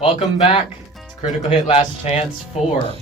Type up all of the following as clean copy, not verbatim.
Welcome back to Critical Hit Last Chance 4,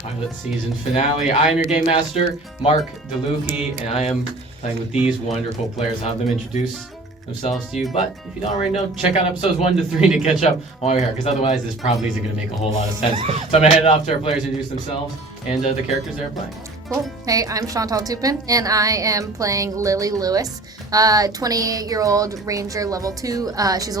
pilot season finale. I am your game master, Mark DeLucchi, and I am playing with these wonderful players. I'll have them introduce themselves to you, but if you don't already know, check out episodes 1 to 3 to catch up while we're here, because otherwise this probably isn't going to make a whole lot of sense. So I'm going to hand it off to our players to introduce themselves and the characters they're playing. Cool. Hey, I'm Chantal Tupin, and I am playing Lily Lewis, 28-year-old Ranger level 2. She's a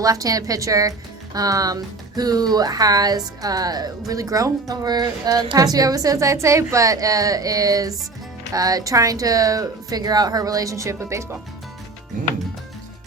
left-handed pitcher who has really grown over the past few episodes, I'd say, but is trying to figure out her relationship with baseball.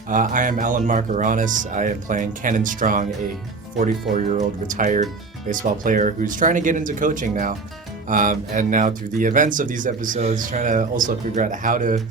I am Alan Markaranis. I am playing Cannon Strong, a 44-year-old retired baseball player who's trying to get into coaching now. And now through the events of these episodes, trying to also figure out how to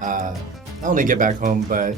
not only get back home, but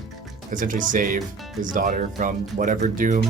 potentially save his daughter from whatever doom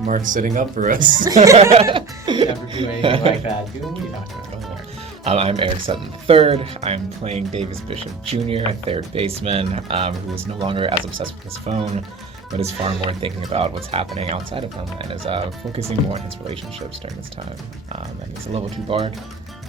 Mark's setting up for us. Never do anything like that. What are you talking about? I'm Eric Sutton III. I'm playing Davis Bishop Jr., a third baseman who is no longer as obsessed with his phone, but is far more thinking about what's happening outside of him and is focusing more on his relationships during this time. And he's a level 2 bard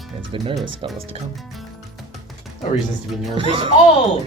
and is a bit nervous about what's to come. No reasons to be nervous. All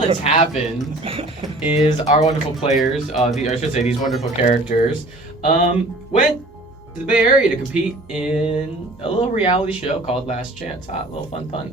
that's happened is our wonderful players, these wonderful characters, went to the Bay Area to compete in a little reality show called Last Chance. A little fun pun.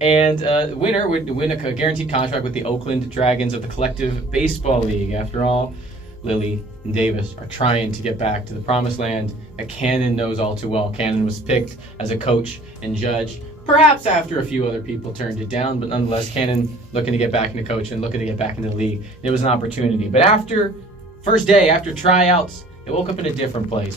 And the winner would win a guaranteed contract with the Oakland Dragons of the Collective Baseball League. After all, Lily and Davis are trying to get back to the promised land that Cannon knows all too well. Cannon was picked as a coach and judge, perhaps after a few other people turned it down, but nonetheless, Cannon looking to get back into coaching, looking to get back into the league. It was an opportunity. But after first day, after tryouts, they woke up in a different place,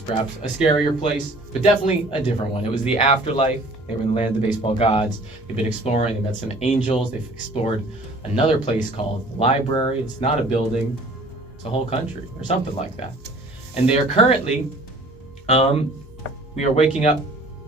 perhaps a scarier place, but definitely a different one. It was the afterlife. They were in the land of the baseball gods. They've been exploring. They met some angels. They've explored another place called the library. It's not a building. It's a whole country or something like that. And they are currently, we are waking up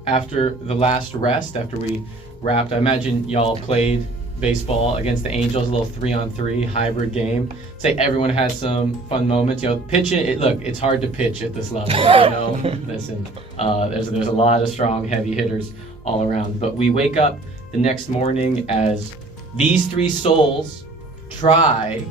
after the last rest, after we wrapped. I imagine y'all played baseball against the Angels, a little 3-on-3 hybrid game. Say everyone had some fun moments. Pitching. It's hard to pitch at this level. Listen, there's a lot of strong, heavy hitters all around. But we wake up the next morning as these three souls try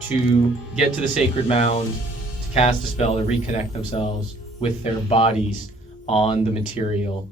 to get to the sacred mound to cast a spell to reconnect themselves with their bodies on the material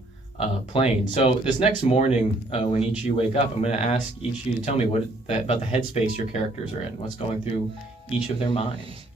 plane. So this next morning, when each of you wake up, I'm going to ask each of you to tell me about the headspace your characters are in, what's going through each of their minds.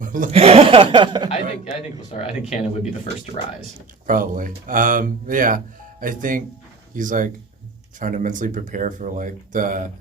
I think we'll start. I think Cannon would be the first to rise. Probably. Yeah, I think he's trying to mentally prepare for the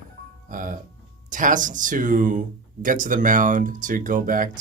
task to get to the mound, to go back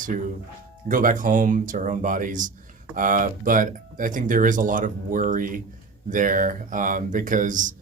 home to our own bodies. But I think there is a lot of worry there because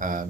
I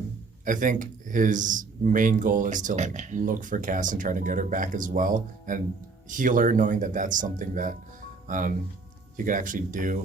think his main goal is to look for Cass and try to get her back as well and heal her, knowing that that's something that he could actually do.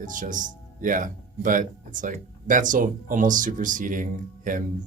It's just, yeah, but it's that's almost superseding him,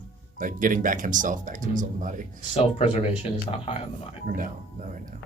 getting back himself back to his own body. Self-preservation is not high on the mind. Right? No, not right now.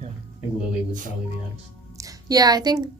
Yeah. I think Lily would probably be next. Yeah, I think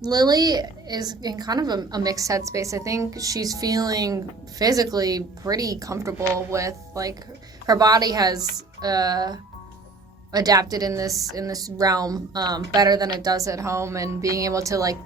Lily is in kind of a mixed headspace. I think she's feeling physically pretty comfortable with, her body has adapted in this realm better than it does at home, and being able to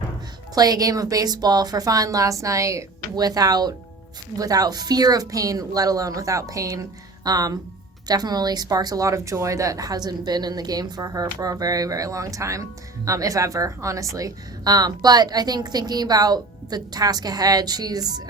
play a game of baseball for fun last night without fear of pain, let alone without pain, definitely sparks a lot of joy that hasn't been in the game for her for a very, very long time, if ever, honestly. But I think thinking about the task ahead, she's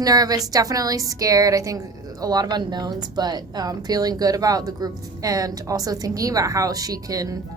nervous, definitely scared. I think a lot of unknowns, but feeling good about the group, and also thinking about how she can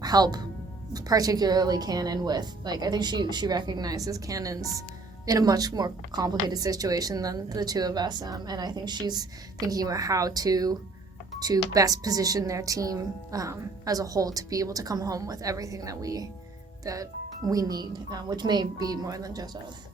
help, particularly Cannon with, I think she recognizes Cannon's in a much more complicated situation than the two of us, and I think she's thinking about how to best position their team as a whole to be able to come home with everything that we need, which may be more than just us.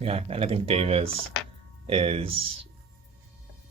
Yeah, and I think Davis is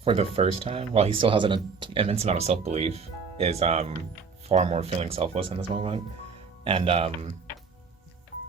for the first time, while he still has an immense amount of self-belief, is far more feeling selfless in this moment, and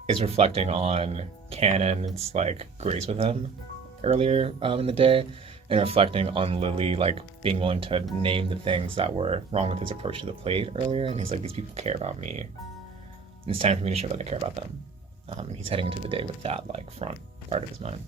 is reflecting on Cannon's like grace with him earlier in the day, and reflecting on Lily like being willing to name the things that were wrong with his approach to the plate earlier, and he's like, these people care about me, and it's time for me to show that I care about them, and he's heading into the day with that like front part of his mind.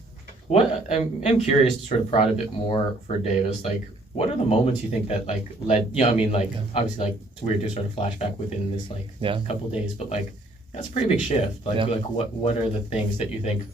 What I'm curious to sort of prod a bit more for Davis. Like, what are the moments you think that like led? You know, I mean, like obviously, like it's weird to sort of flashback within this like couple days, but like that's a pretty big shift. Like, like what are the things that you think,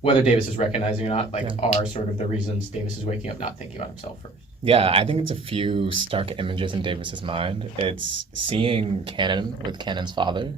whether Davis is recognizing or not, like are sort of the reasons Davis is waking up not thinking about himself first? Yeah, I think it's a few stark images in Davis's mind. It's seeing Cannon with Cannon's father,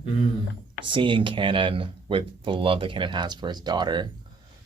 seeing Cannon with the love that Cannon has for his daughter,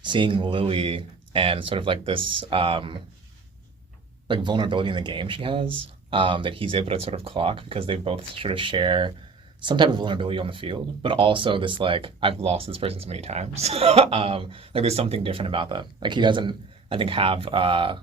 seeing Lily and sort of like this like vulnerability in the game she has that he's able to sort of clock because they both sort of share some type of vulnerability on the field, but also this like, I've lost this person so many times. Like there's something different about them. Like he doesn't, I think, have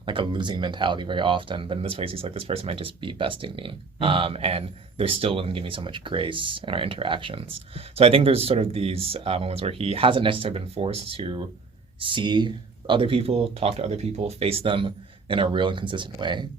like a losing mentality very often, but in this case he's like, this person might just be besting me. And they're still willing to give me so much grace in our interactions. So I think there's sort of these moments where he hasn't necessarily been forced to see other people, talk to other people, face them in a real and consistent way.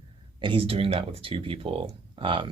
And he's doing that with two people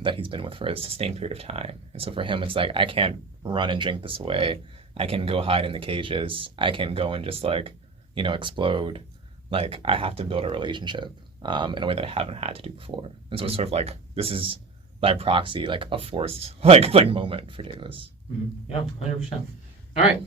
that he's been with for a sustained period of time. And so for him, it's like, I can't run and drink this away. I can go hide in the cages. I can go and just like, you know, explode. Like, I have to build a relationship in a way that I haven't had to do before. And so it's sort of like, this is by proxy, like a forced like moment for Davis. Yeah, 100%. All right,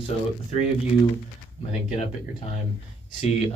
so the three of you, I think, get up at your time. See,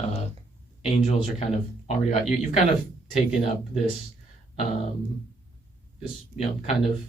angels are kind of already out. You've kind of taken up this, you know, kind of,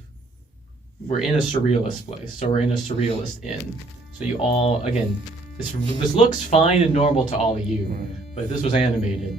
we're in a surrealist place. So we're in a surrealist inn. So you all, again, this looks fine and normal to all of you, but if this was animated,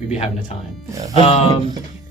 we'd be having a time.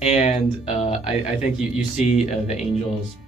And I think you see the angels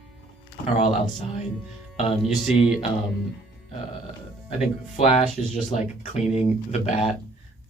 are all outside. You see, I think Flash is just like cleaning the bat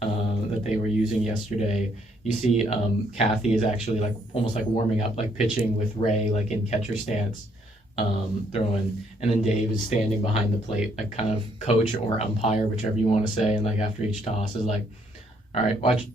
that they were using yesterday. You see Kathy is actually like almost like warming up, like pitching with Ray, like in catcher stance, throwing. And then Dave is standing behind the plate, like kind of coach or umpire, whichever you want to say. And like after each toss is like, all right, watch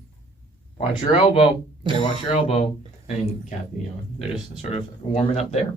your elbow. Okay, watch your elbow. And Kathy, you know, they're just sort of warming up there.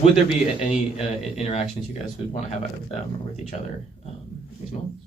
Would there be any interactions you guys would want to have either with them or with each other in these moments?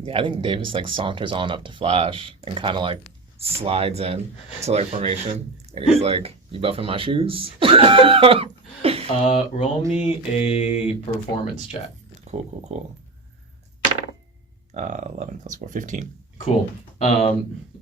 Yeah, I think Davis like saunters on up to Flash and kind of like slides in to like formation, and he's like, "You buffing my shoes?" Roll me a performance check. Cool. 11 plus 4, 15. Cool.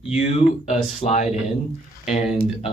You slide in and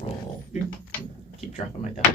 roll. Keep dropping my die.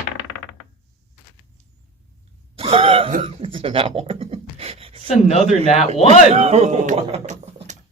It's a nat 1. It's another nat 1. Oh.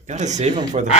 Gotta save him for the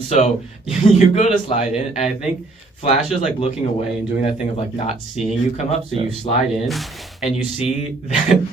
So you go to slide in, and I think Flash is like looking away and doing that thing of like not seeing you come up. So you slide in, and you see that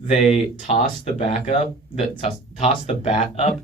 they toss the bat up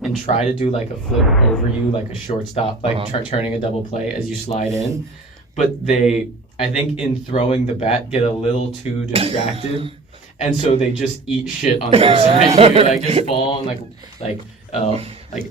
and try to do like a flip over you, like a shortstop, like turning a double play as you slide in. But they, I think in throwing the bat, get a little too distracted. And so they just eat shit on their side. Like just fall and like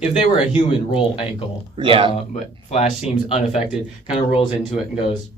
if they were a human, roll ankle. Yeah. But Flash seems unaffected, kind of rolls into it and goes,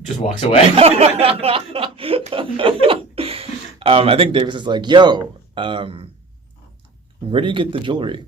just walks away. I think Davis is like, yo, where do you get the jewelry?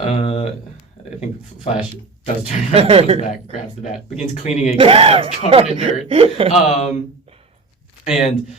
I think Flash does turn around, goes back, grabs the bat, begins cleaning it again. It's covered in dirt. And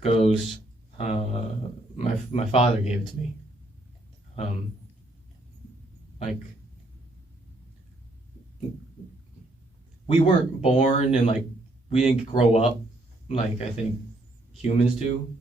goes, my father gave it to me. Like, we weren't born and like we didn't grow up like I think humans do.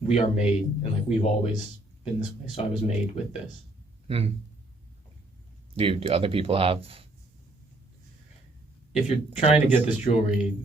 We are made, and like we've always been this way. So I was made with this. Do other people have? If you're trying to get this jewelry,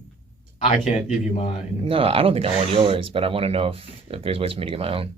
I can't give you mine. No, I don't think I want yours, but I want to know if there's ways for me to get my own.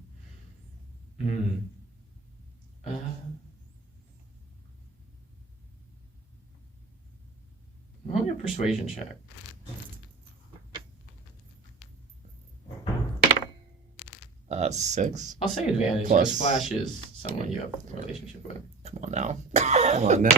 Roll me a persuasion check. Six. I'll say advantage Plus. because Flash is someone you have a relationship with. Come on now. Come on now.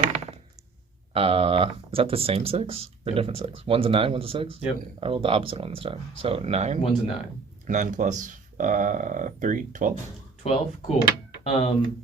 Is that the same 6 or Yep. different 6? One's a 9, one's a 6. Yep. I rolled the opposite one this time. So 9. One's a 9. 9 plus 3, 12. 12? Cool. And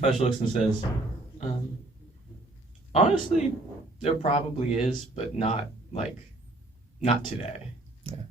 Flash looks and says, honestly, there probably is, but not today. Yeah.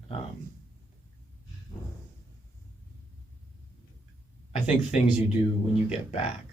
I think things you do when you get back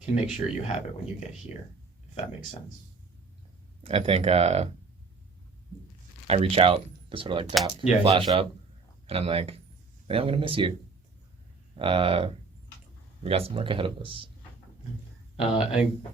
can make sure you have it when you get here, if that makes sense. I think I reach out to sort of like tap Yeah, Flash up, and I'm like, I think I'm gonna miss you. We got some work ahead of us. I think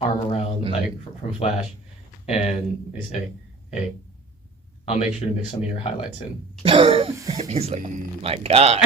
arm around like from Flash, and they say, "Hey, I'll make sure to mix some of your highlights in." He's like, my God.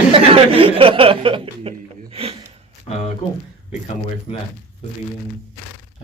Cool. We come away from that. Livy and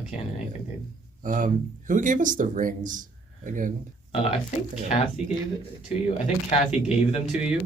Canon, anything, dude. Who gave us the rings again? I think Kathy gave it to you. I think Kathy gave them to you.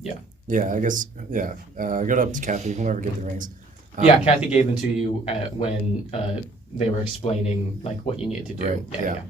Yeah. Yeah, I guess. Yeah, go up to Kathy. Whoever gave the rings. Yeah, Kathy gave them to you when they were explaining like what you needed to do. Right, Yeah.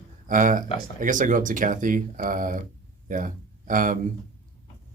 Last time. I guess I go up to Kathy. Yeah.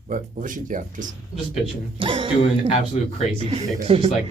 What was she? Yeah, Just pitching, doing absolute crazy kicks, just like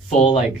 full like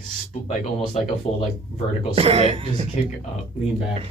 almost like a full like vertical split, just kick up, lean back,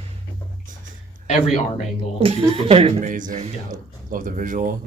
every arm angle. She was pitching. amazing. Yeah. Love the visual.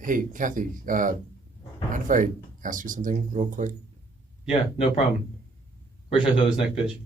Hey, Kathy, mind if I ask you something real quick? Yeah, no problem. Where should I throw this next pitch?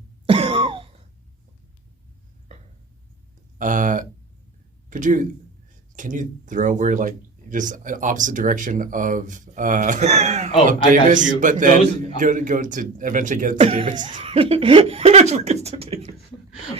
Can you throw where like just opposite direction of of I got Davis, you. but then go to eventually get to Davis?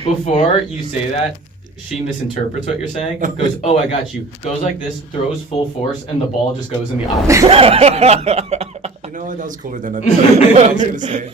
Before you say that, she misinterprets what you're saying. Goes, "Oh, I got you." Goes like this, throws full force, and the ball just goes in the opposite direction. You know what? That was cooler than I thought I was gonna say.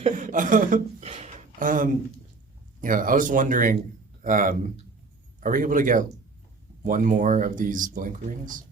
Yeah, I was wondering, are we able to get one more of these blank rings?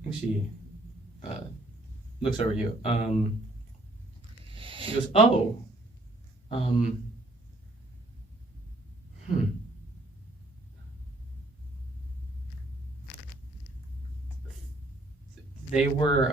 I think she looks over at you. She goes, "Oh, They were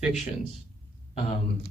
fictions. I'm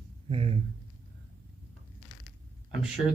sure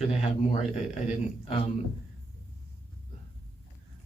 they have more. I didn't.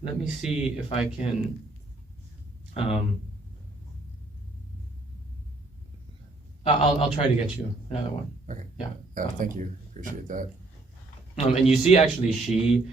Let me see if I can. I'll try to get you another one. Okay. Yeah. Thank you. Appreciate that. And you see, actually, she.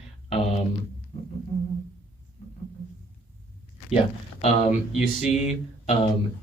You see,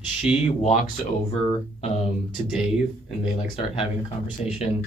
she walks over to Dave, and they like start having a conversation.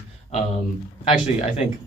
Actually, I think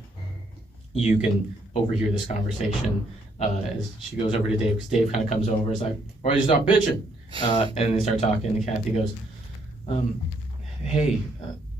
you can overhear this conversation as she goes over to Dave, because Dave kind of comes over. It's like, "Why don't you stop bitching?" And they start talking. And Kathy goes, "Hey,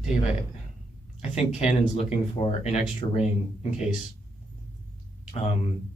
Dave, I think Cannon's looking for an extra ring in case." And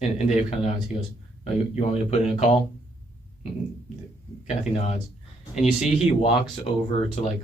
Dave kind of nods. He goes, "Oh, you want me to put in a call?" And Kathy nods. And you see he walks over to like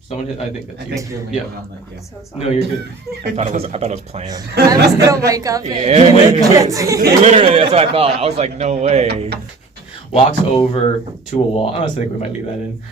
someone. I think that's you. you're Yeah. on that. Yeah. So sorry. No, you're good. I thought it was planned. I was gonna wake up Yeah, and literally, that's what I thought. I was like, no way. Walks over to a wall. I honestly think we might leave that in.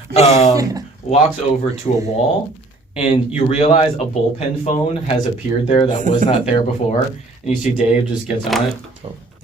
Walks over to a wall, and you realize a bullpen phone has appeared there that was not there before. And you see Dave just gets on it.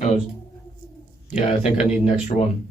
Goes, "Yeah, I think I need an extra one."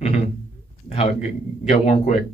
Get warm quick.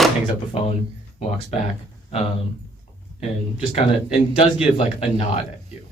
Hangs up the phone, walks back, and just kind of, and does give like a nod at you.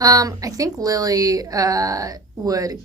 I think Lily would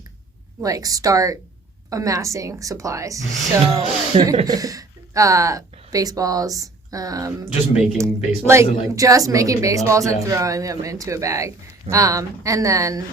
like start amassing supplies. So baseballs. Just making baseballs Like, and like just loading making them up, baseballs and yeah. throwing them into a bag. And then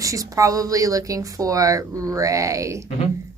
she's probably looking for Ray. And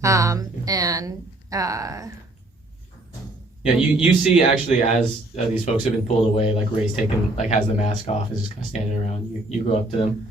Yeah, you see actually as these folks have been pulled away, like Ray's taken, like has the mask off, is just kind of standing around. You go up to them.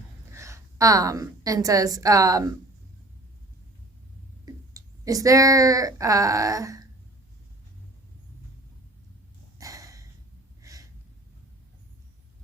and says, is there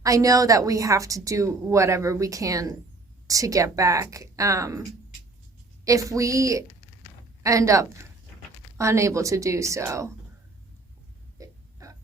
I know that we have to do whatever we can to get back. If we end up unable to do so,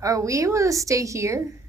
are we able to stay here?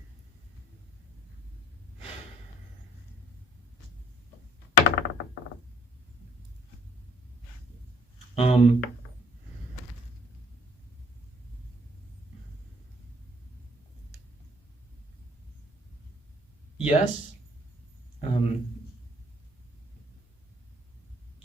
Yes.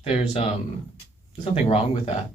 There's nothing wrong with that.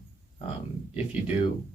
If you do.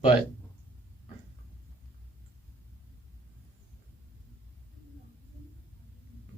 But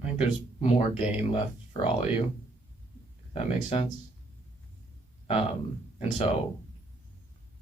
I think there's more gain left for all of you, if that makes sense. And so,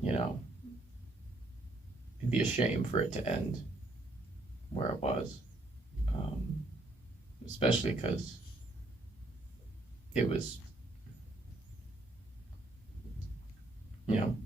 you know, it'd be a shame for it to end where it was, especially because it was, you know,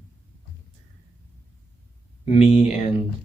me and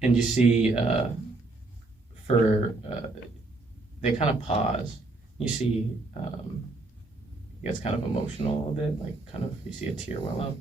you see they kind of pause. You see he gets kind of emotional a bit, like kind of you see a tear well up.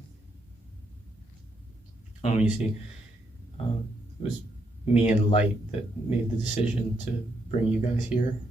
You see it was me and Light that made the decision to bring you guys here.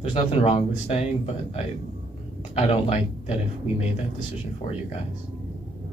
There's nothing wrong with staying, but I don't like that if we made that decision for you guys.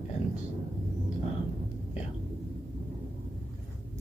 And yeah.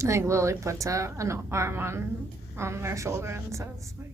I think Lily puts an arm on their shoulder and says, like,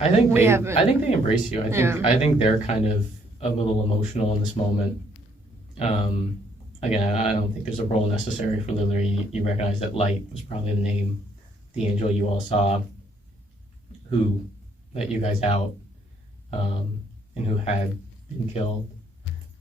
I think We they haven't- I think they embrace you. I think they're kind of a little emotional in this moment. Again, I don't think there's a role necessary for Lily. You recognize that Light was probably the name, the angel you all saw, who let you guys out, and who had been killed.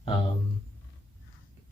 And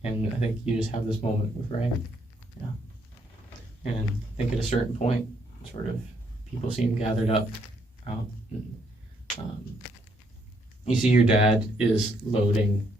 I think you just have this moment with Ray. Yeah. And I think at a certain point, sort of people seem gathered up out. And, you see your dad is loading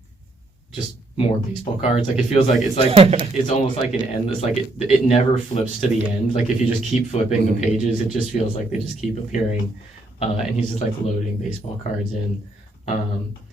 just more baseball cards. Like it feels like it's almost like an endless, like it never flips to the end. Like if you just keep flipping the pages, it just feels like they just keep appearing. And he's just like loading baseball cards in.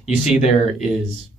You see there is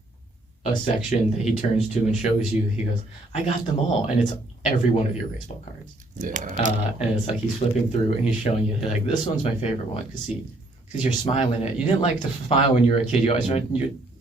a section that he turns to and shows you. He goes, I got them all. And it's every one of your baseball cards. Yeah. And it's like he's flipping through and he's showing you, like, this one's my favorite one because you're smiling at it. You didn't like to smile when you were a kid. You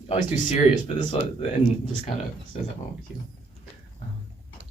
always too serious, but this one, and just kind of says that moment with you.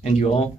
And you all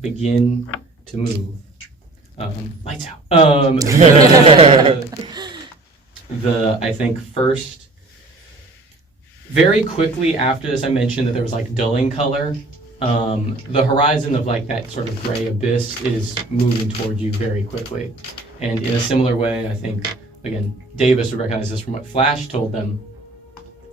begin to move. Lights out. I think first, very quickly after this, I mentioned that there was like dulling color. The horizon of like that sort of gray abyss is moving toward you very quickly. And in a similar way, I think, again, Davis would recognize this from what Flash told them,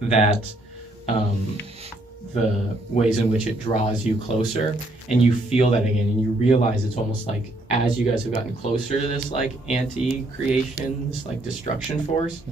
that the ways in which it draws you closer, and you feel that again, and you realize it's almost like as you guys have gotten closer to this like anti-creation, this like destruction force,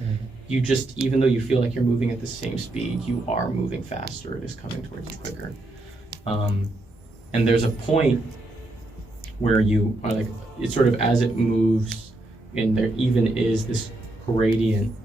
you just, even though you feel like you're moving at the same speed, you are moving faster. It is coming towards you quicker. And there's a point where you are like, it's sort of as it moves, and there even is this gradient.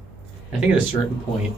I think at a certain point,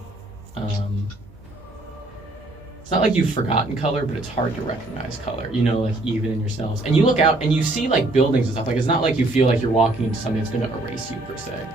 it's not like you've forgotten color, but it's hard to recognize color, you know, like even in yourselves. And you look out and you see like buildings and stuff. Like it's not like you feel like you're walking into something that's going to erase you per se,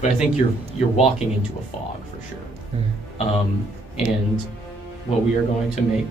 but I think you're walking into a fog for sure. And what we are going to make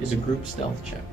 is a group stealth check.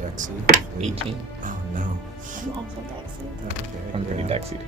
Dexy. 18. Oh no. I'm also Dexy. Okay. I'm pretty yeah. Dexy too.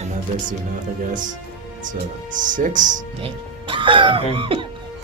I'm not Dexy enough, I guess. It's a 6. Okay.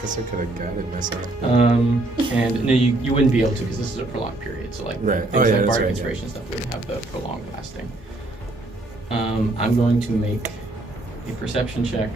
Guess I could have guided myself. And no, you wouldn't be able to because this is a prolonged period. So like Right. things Oh, yeah, like that's bardic right, inspiration stuff wouldn't have the prolonged lasting. I'm going to make a perception check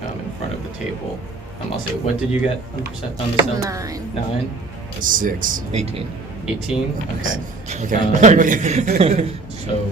in front of the table. I'll say, what did you get on on the cell? 9. 9. A 6. 18. 18. Okay. Okay. So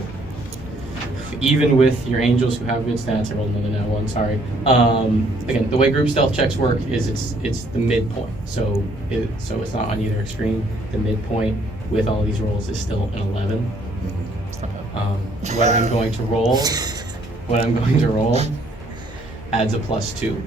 even with your angels who have good stats, I rolled another nat 1. Sorry. Again, the way group stealth checks work is it's the midpoint. So it's not on either extreme. The midpoint with all these rolls is still an 11. What I'm going to roll adds a +2.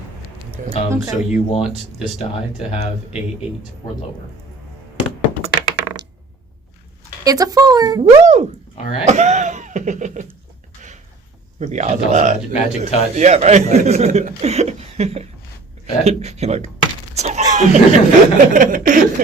Okay. So you want this die to have a 8 or lower. It's a 4. Woo! All right. With the That's odds of all that. magic touch. Yeah, right. That- You're like.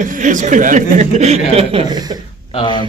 Just grab it.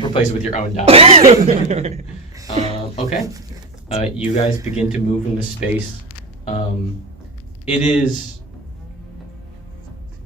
Replace it with your own die. Okay. You guys begin to move in the space. It is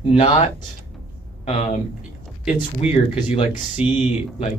not. It's weird because you like see like.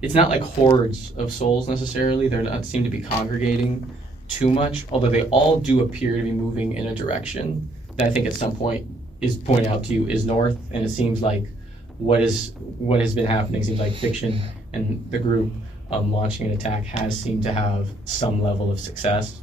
It's not like hordes of souls necessarily. They're not seem to be congregating too much, although they all do appear to be moving in a direction that I think at some point is pointed out to you is north, and it seems like what has been happening seems like Fiction and the group launching an attack has seemed to have some level of success,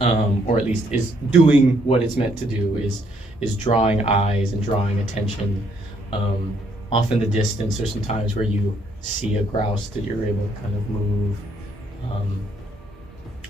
or at least is doing what it's meant to do, is drawing eyes and drawing attention. Off in the distance, there's some times where you see a grouse that you're able to kind of move,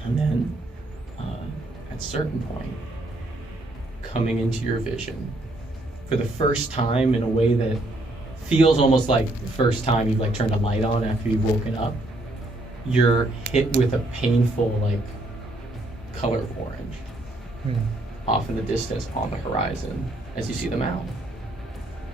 and then at a certain point, coming into your vision for the first time in a way that feels almost like the first time you've like turned a light on after you've woken up, you're hit with a painful like color of orange off in the distance on the horizon as you see the mound,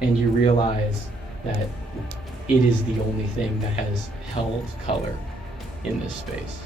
and you realize that it is the only thing that has held color in this space.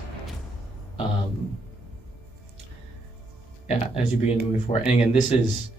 As you begin moving forward, and again, this is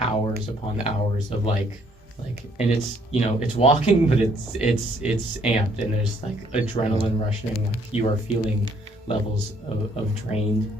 hours upon hours of like, and it's it's walking, but it's amped, and there's like adrenaline rushing. Like you are feeling levels of drained.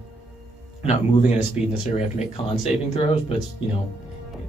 Not moving at a speed necessarily. You have to make con saving throws, but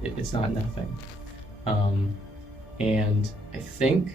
it's not nothing. And I think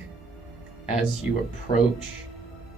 as you approach,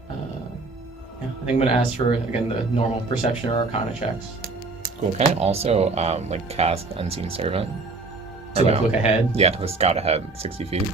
I think I'm going to ask for, again, the normal perception or arcana checks. Cool. Can I also cast Unseen Servant? To look ahead? Yeah, to scout ahead 60 feet.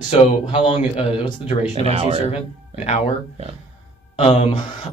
So how long, what's the duration An of Unseen hour. Servant? An hour? Yeah.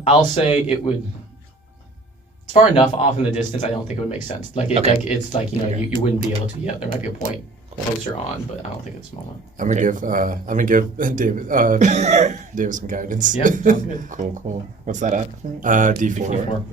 I'll say it would, it's far enough off in the distance, I don't think it would make sense. Like, Okay. It's like, Okay. you wouldn't be able to yet. There might be a point closer on, but I don't think it's small enough. I'm gonna give David some guidance. Yeah, sounds good. Cool. What's that at? D4.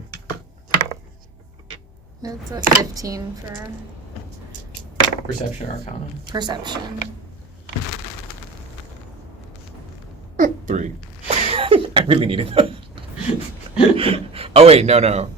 That's a 15 for Perception or arcana. perception. 3. I really needed that. Oh wait, no.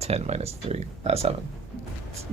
10 minus 3. 7.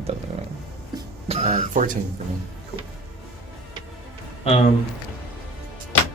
Doesn't matter. 14 for me.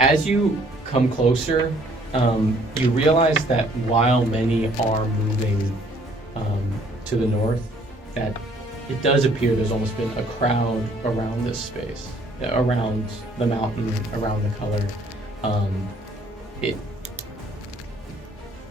As you come closer, you realize that while many are moving to the north, that it does appear there's almost been a crowd around this space, around the mountain, around the color.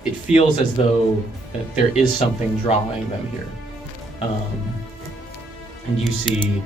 It feels as though that there is something drawing them here. And you see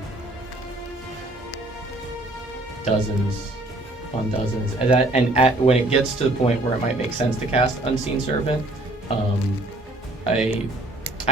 dozens on dozens. When it gets to the point where it might make sense to cast Unseen Servant, I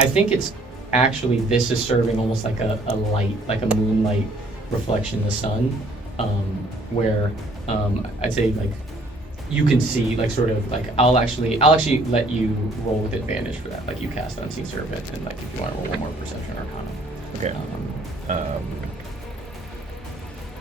think it's actually, this is serving almost like a light, like a moonlight reflection of the sun, where I'd say like you can see like sort of like I'll actually let you roll with advantage for that. Like you cast Unseen Servant, and like if you want to roll one more perception or arcana. Okay.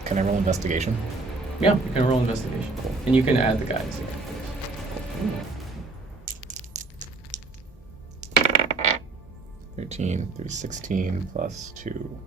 Can I roll investigation? Yeah, you can roll investigation. Cool. And you can add the guidance. 13, 3, 16 plus 2,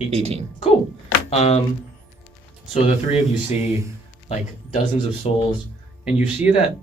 18. Cool. So the three of you see like dozens of souls, and you see that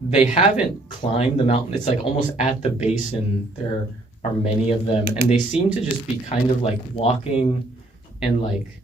they haven't climbed the mountain. It's like almost at the basin. There are many of them, and they seem to just be kind of like walking and like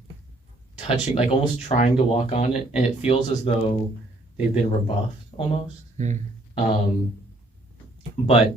touching, like almost trying to walk on it, and it feels as though they've been rebuffed almost. But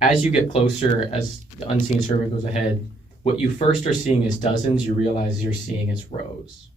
as you get closer, as the unseen servant goes ahead, what you first are seeing is dozens. You realize you're seeing is rows.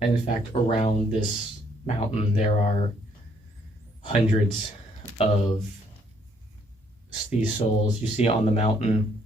And in fact, around this mountain, there are hundreds of these souls. You see on the mountain,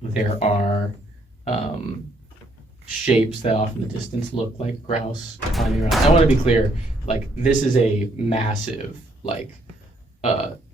there are shapes that off in the distance look like grouse climbing around. I want to be clear, like this is a massive, like,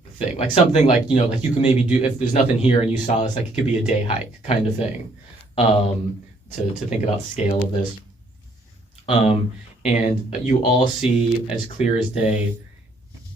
thing, like something like, you know, like you can maybe do if there's nothing here and you saw this, like it could be a day hike kind of thing, to think about scale of this. And you all see as clear as day,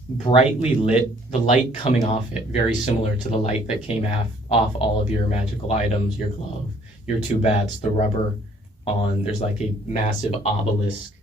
brightly lit, the light coming off it, very similar to the light that came off all of your magical items, your glove, your two bats, the rubber on, there's like a massive obelisk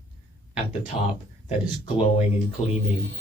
at the top that is glowing and gleaming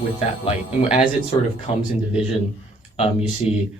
with that light. And as it sort of comes into vision, you see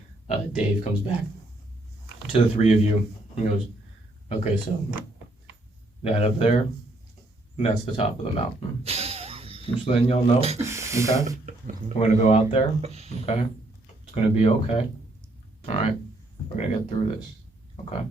Dave comes back to the three of you. He goes, okay, so that up there, that's the top of the mountain. Just letting y'all know, okay? We're gonna go out there, okay? It's gonna be okay. All right, we're gonna get through this, okay?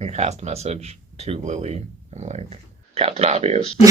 I cast a message to Lily. I'm like, Captain Obvious. I'm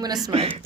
gonna smirk.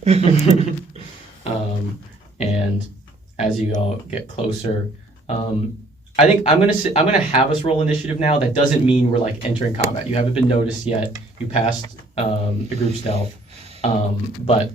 And as you all get closer, I think I'm gonna have us roll initiative now. That doesn't mean we're like entering combat. You haven't been noticed yet. You passed the group stealth, but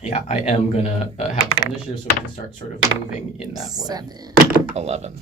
yeah, I am gonna have roll initiative so we can start sort of moving in that way. 7. 11.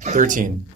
13.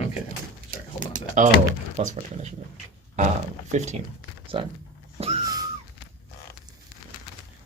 Okay, sorry, hold on to that. Oh, plus 4 to initiative. 15. Sorry.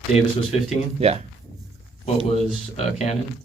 Davis was 15. Yeah. What was Cannon?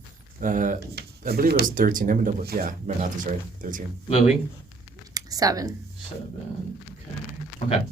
I believe it was 13. Let me double. Yeah, my math is right. 13. Lily? 7. 7. Okay.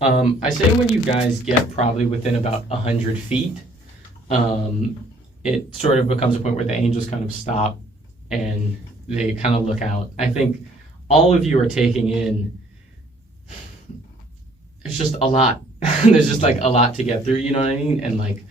I say when you guys get probably within about 100 feet, it sort of becomes a point where the angels kind of stop and they kind of look out. I think all of you are taking in, there's just a lot. There's just like a lot to get through, you know what I mean? And like,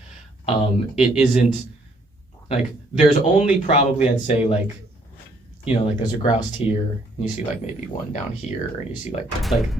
it isn't, like, there's only probably, I'd say, like, you know, like there's a grouse here, and you see like maybe one down here, and you see like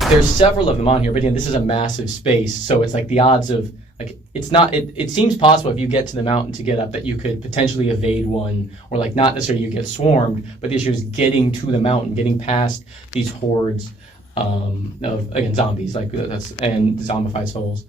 there's several of them on here, but again, this is a massive space, so it's like the odds of, like, it's not, it seems possible if you get to the mountain to get up that you could potentially evade one, or like not necessarily you get swarmed, but the issue is getting to the mountain, getting past these hordes of, again, zombies, like that's, and zombified souls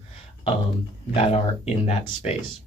that are in that space.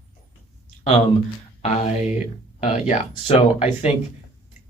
So I think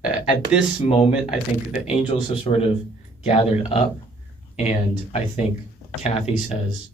at this moment, I think the angels have sort of gathered up, and I think Kathy says,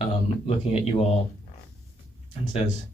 looking at you all, and says,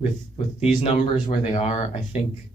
with these numbers where they are, I think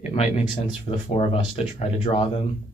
it might make sense for the 4 of us to try to draw them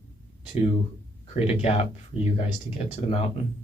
to create a gap for you guys to get to the mountain.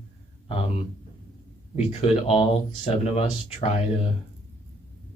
We could all, 7 of us, try to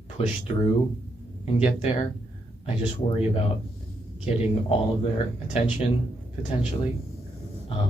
push through and get there. I just worry about getting all of their attention, potentially. I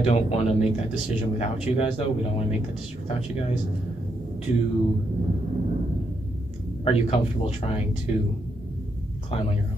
don't want to make that decision without you guys, though. We don't want to make that decision without you guys. Are you comfortable trying to climb on your own?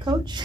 Coach?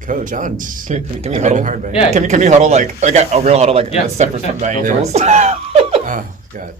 Coach, on. Can we huddle? Hard, man. Yeah. Can we huddle like a real huddle, like Yeah. separate from the Go for angels? it. Oh God,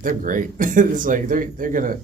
they're great. It's like they're gonna,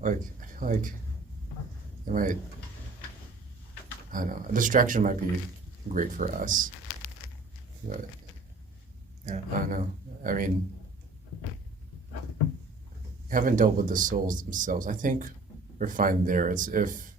like I feel like they might. I don't know. A distraction might be great for us. But Yeah. I don't know. I mean, haven't dealt with the souls themselves. I think we're fine there. It's if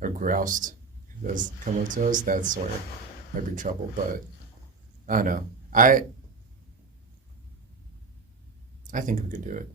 a grouse does come up to us, that's sort of might be trouble. But I don't know. I think we could do it.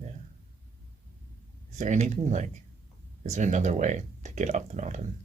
Yeah. Is there anything is there another way to get up the mountain?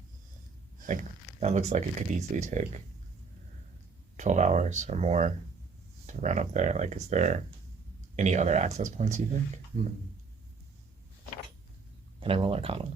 Like, that looks like it could easily take 12 hours or more to run up there. Like, is there any other access points, you think? Can I roll Arcana?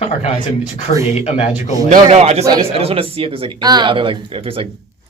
Arcana to create a magical way. No, I just Wait. want to see if there's any other if there's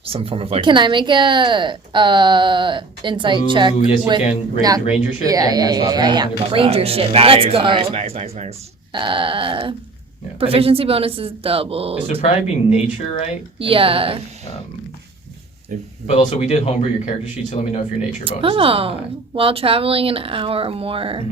some form of Can I make a insight check? Ooh, yes, you with can. nat- Ranger shit? Yeah. Ranger shit. Nice, Let's go. Nice. Yeah. Proficiency bonus is doubled. This would probably be nature, right? Yeah. But also, we did homebrew your character sheet, so let me know if your nature bonus is not high. While traveling an hour or more.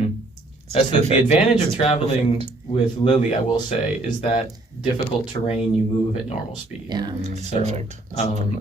That's the advantage of traveling with Lily, I will say, is that difficult terrain you move at normal speed. Yeah. So Perfect.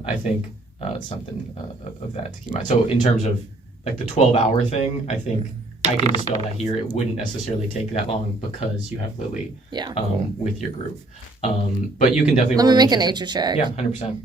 I think it's something of that to keep in mind. So in terms of like the 12-hour thing, I think I can dispel that here. It wouldn't necessarily take that long because you have Lily Yeah. with your group. But you can definitely Let roll me make a nature check. Yeah, 100%.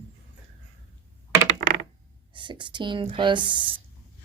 16 plus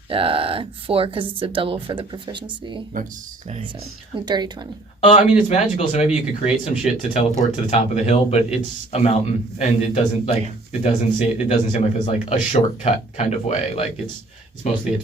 4 because it's a double for the proficiency. Nice. So, dirty 20. I mean, it's magical, so maybe you could create some shit to teleport to the top of the hill, but it's a mountain, and it doesn't seem like there's like a shortcut kind of way. Like it's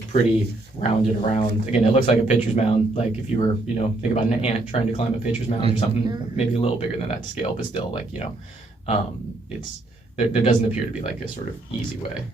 pretty rounded around. Again, it looks like a pitcher's mound. Like if you were, think about an ant trying to climb a pitcher's mound or something, maybe a little bigger than that to scale, but still, like it's there doesn't appear to be like a sort of easy way.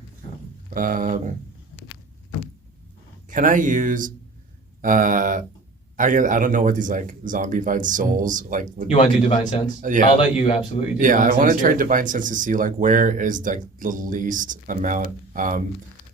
Can I use? I don't know what these like zombified souls like. You want to do divine sense? Yeah. I'll let you absolutely do. Yeah, divine I want to sense try here. divine sense to see like where is like the least amount.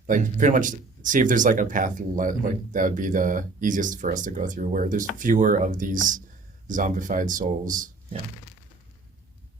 Pretty much see if there's like a path like that would be the easiest for us to go through where there's fewer of these zombified souls. Yeah.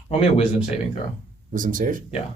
Roll me a wisdom saving throw. Wisdom save? Yeah.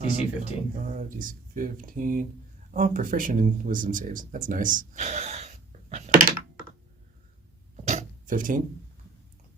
DC 15. DC 15. Oh, I'm proficient in wisdom saves. That's nice. 15?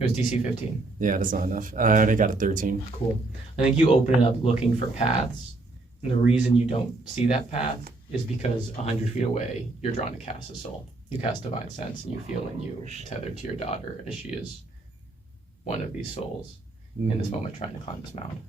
It was DC 15. Yeah, that's not enough. I only got a 13. Cool. I think you open it up looking for paths, and the reason you don't see that path is because 100 feet away, you're drawn to cast a soul. You cast divine sense, and you feel in you tethered to your daughter as she is one of these souls in this moment trying to climb this mound.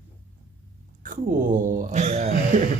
Cool. All right.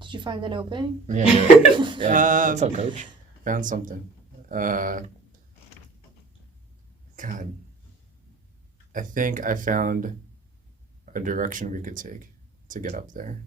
Did you find an opening? Yeah. What's up, Coach? Found something. God. I think I found a direction we could take to get up there.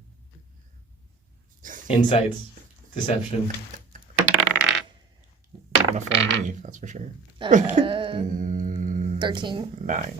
Insights, deception. You're gonna fool me, that's for sure. 13. 9.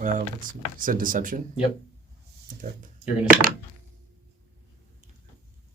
You said deception? Yep. Okay. You're gonna say.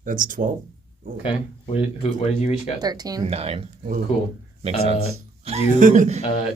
That's 12? Okay. What did you each get? 13. 9. Cool. Makes sense.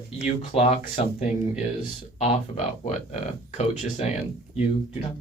You clock something is off about what Coach is saying. You do not.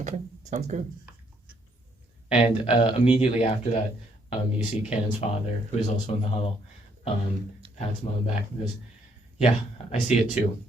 Okay, sounds good. And immediately after that, you see Cannon's father, who is also in the huddle, pats him on the back and goes, "Yeah, I see it too."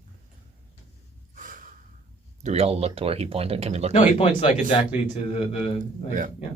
Do we all look to where he pointed? Can we look? No, to he where points like exactly to the Yeah.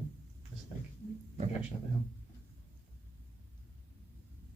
just like direction of the hill.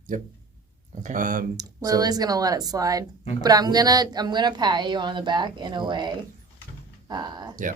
Yep. Okay. Lily's gonna let it slide, Okay. but I'm gonna pat you on the back in a way. Yeah.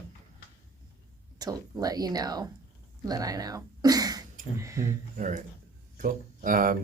To let you know that I know. All right. Cool.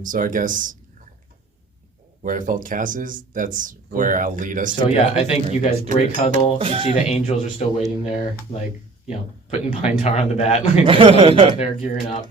So I guess where I felt Cass is, that's where I'll lead us. So to yeah, go. I think you guys break huddle. You see the angels are still waiting there, like putting pine tar on the bat, like they're gearing up.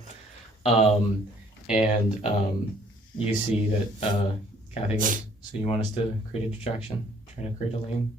You see that Kathy goes, "So you want us to create a distraction, trying to create a lane?"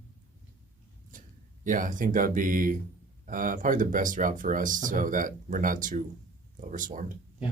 Yeah, I think that'd be probably the best route for us so that we're not too Overswarmed. 100%.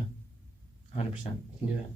You can do that.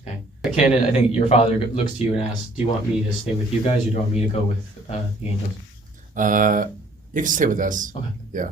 Okay. Cannon, I think your father looks to you and asks, do you want me to stay with you guys or do you want me to go with the angels? You can stay with us. Okay. Yeah.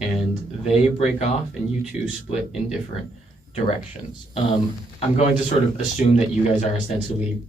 And they break off and you two split in different directions. I'm going to sort of assume that you guys are ostensibly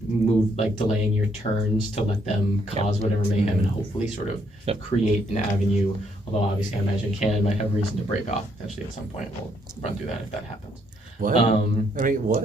delaying your turns to let them cause whatever mayhem and hopefully sort of create an avenue. Although obviously I imagine Cannon might have reason to break off potentially at some point. We'll run through that if that happens. What? I mean, what?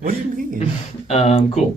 What do you mean? Cool.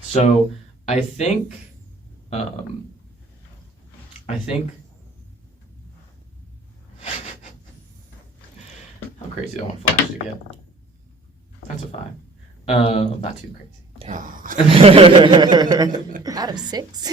So I think how crazy do I want Flash to get? That's a 5. Not too crazy. Out of 6. I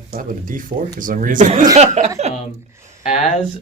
thought with a D4 for some reason. As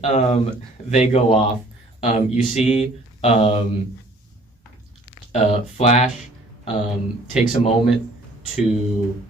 they go off, you see Flash takes a moment to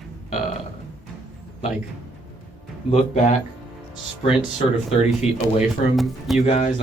look back, sprint sort of 30 feet away from you guys,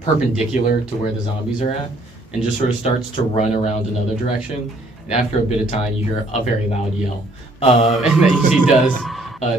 perpendicular to where the zombies are at, and just sort of starts to run around another direction. And after a bit of time, you hear a very loud yell, and then you see does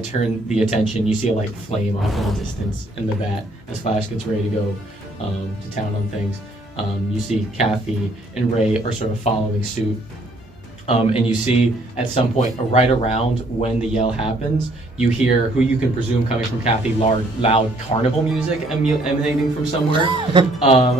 turn the attention. You see a flame off in the distance in the bat as Flash gets ready to go to town on things. You see Kathy and Ray are sort of following suit. And you see at some point, right around when the yell happens, you hear who you can presume coming from Kathy, loud carnival music emanating from somewhere, and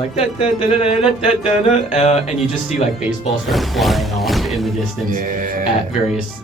you just see baseballs start flying off in the distance at various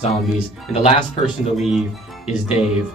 zombies. And the last person to leave is Dave,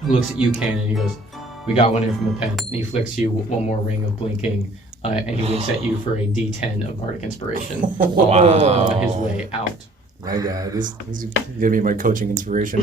who looks at you, Ken, and he goes, "We got one in from the pen." And he flicks you one more ring of blinking. And he winks at you for a D10 of Bardic Inspiration on his way out. My God, this is going to be my coaching inspiration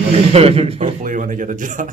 hopefully when I get a job.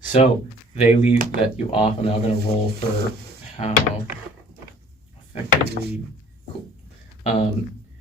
So they let you off. I'm now going to roll for how effectively... Cool.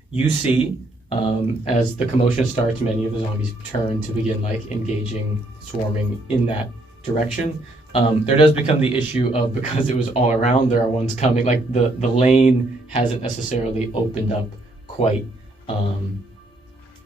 You see, as the commotion starts, many of the zombies turn to begin engaging, swarming in that direction. There does become the issue of, because it was all around, there are ones coming, the lane hasn't necessarily opened up quite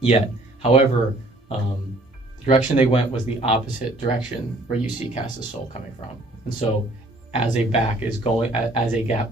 yet. However, the direction they went was the opposite direction where you see Cass's soul coming from. And so as a gap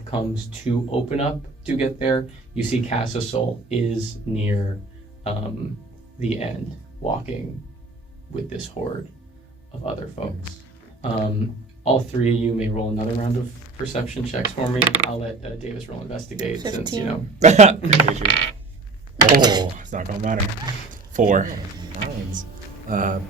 comes to open up to get there, you see Cass's soul is near the end, walking with this horde of other folks. All three of you may roll another round of perception checks for me. I'll let Davis roll investigate 15. since, you know. It's not gonna matter. 4. Nines. I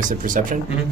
said perception? Mm-hmm.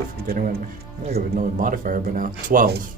I'm going to go with no modifier, but now 12.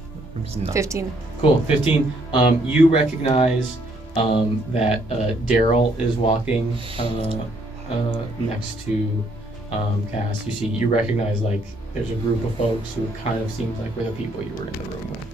15. Cool, 15. You recognize that Daryl is walking next to Cass. You recognize there's a group of folks who kind of seems like were the people you were in the room with,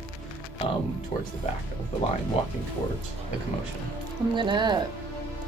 towards the back of the line, walking towards the commotion. I'm gonna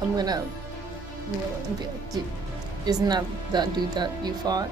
roll and be like, isn't that dude that you fought?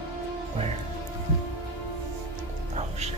Where? Oh shit.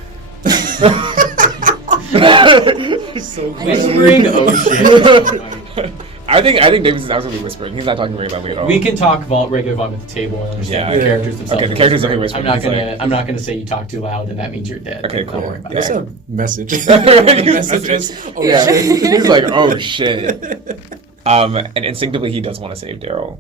So Whispering, oh shit. I think Davis is absolutely whispering. He's not talking very loudly at all. We can talk regular volume at the table and understand the characters themselves. Okay, the characters definitely whispering. I'm not gonna say you talk too loud and that means you're dead. Okay, cool. Don't worry about That's that. a message. Messages. Oh yeah. He's like, oh shit. And instinctively he does want to save Daryl,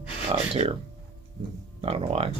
too. I don't know why.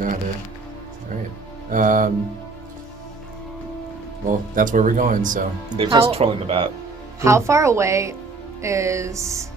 Alright. Well, that's where we're going, so. They're just trolling the bat. How far away is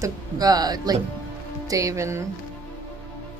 the Dave and?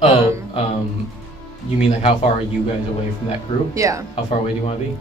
You mean how far are you guys away from that group? Yeah. How far away do you want to be?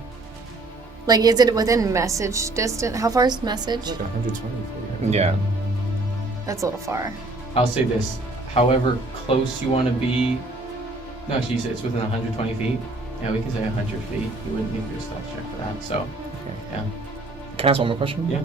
Is it within message distance? How far is message? 120 feet. Yeah. That's a little far. I'll say this. However close you want to be. No, she said it's within 120 feet. Yeah, we can say 100 feet. You wouldn't need to do a stealth check for that, so. Okay, yeah. Can I ask one more question? Yeah.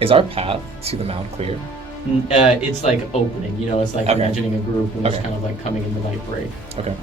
Is our path to the mound clear? It's like opening, it's like Okay. imagining a group and it's Okay. kind of like coming into light break. Okay.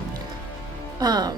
I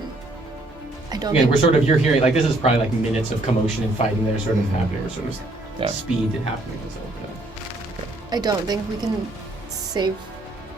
don't Again, think you're hearing, like, this is probably like minutes of commotion and fighting that are sort of happening, or sort of Yeah. speed that happening as opening. I don't think we can save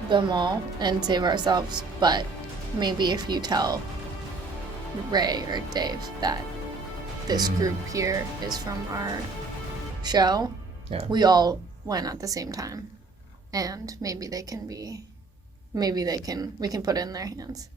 them all and save ourselves, but maybe if you tell Ray or Dave that this group here is from our show, Yeah. we all went at the same time, and we can put it in their hands.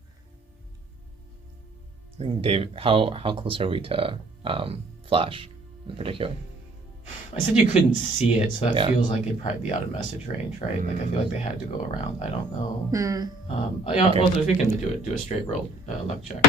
I think Dave, how close are we to Flash in particular? I said you couldn't see it, so that Yeah. feels like it'd probably be out of message range, right? Like, I feel like they had to go around. I don't know. Okay. Well, we can do a straight roll luck check.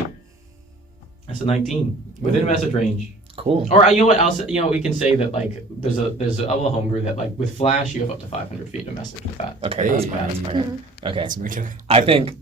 That's a 19 within message range. Cool. Or you know what else? We can say that, like, there's a little homebrew that, like, with Flash you have up to 500 feet of message with that. Okay, that's fine. Okay. Let's make it. I think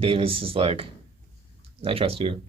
Davis is like, I trust you,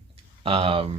but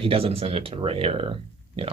he doesn't send it to Ray or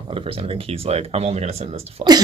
other person. I think he's like, I'm only gonna send this to Flash.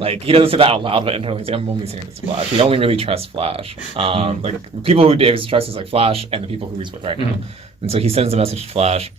Like, he doesn't say that out loud, but internally he's like, I'm only sending this to Flash. He only really trusts Flash. Like, the people who Davis trusts is like Flash and the people who he's with right now. And so he sends a message to Flash,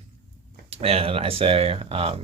and I say, I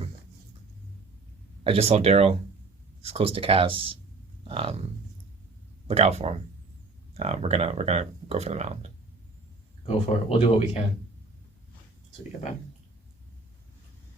just saw Daryl. He's close to Cass. Look out for him. We're gonna go for the mound. Go for it. We'll do what we can. So you get back.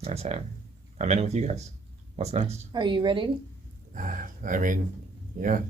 I say, I'm in it with you guys. What's next? Are you ready? I mean, yeah.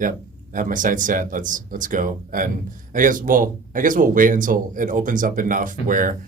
I have my sights set. Let's go. And I guess we'll wait until it opens up enough where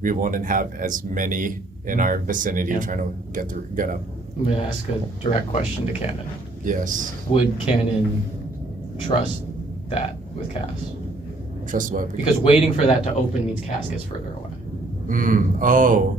we won't have as many in our vicinity trying to get up. I'm going to ask a direct question to Cannon. Yes. Would Cannon trust that with Cass? Trust what? Because waiting for that to open means Cass gets further away. Oh.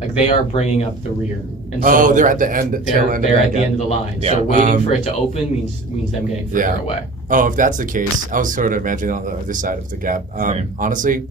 Like, they are bringing up the rear. And so They're at the end. They're at the end of the line. Yeah. So waiting for it to open means them getting further away. Oh, if that's the case, I was sort of imagining on the other side of the gap. Same. Honestly,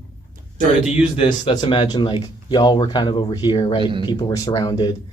Sort of to use this, let's imagine, like, y'all were kind of over here, right? People were surrounded.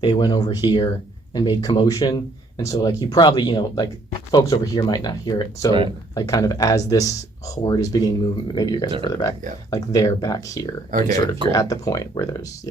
They went over here and made commotion. And so, like, you probably, like, folks over here might not hear it. So, Right. like, kind of as this horde is beginning to move, maybe you guys are further back. Yeah. Like, they're back here. And Okay, sort of cool. you're at the point where there's,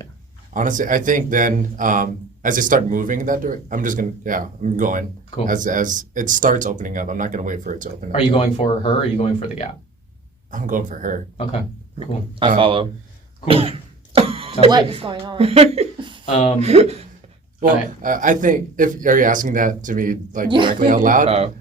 honestly, I think then as they start moving in that direction, I'm going. Cool. As it starts opening up, I'm not gonna wait for it to open up. Are you going for her or are you going for the gap? I'm going for her. Okay, cool. I follow. Cool. What is going on? Well, I think are you asking that to me, like, directly out loud?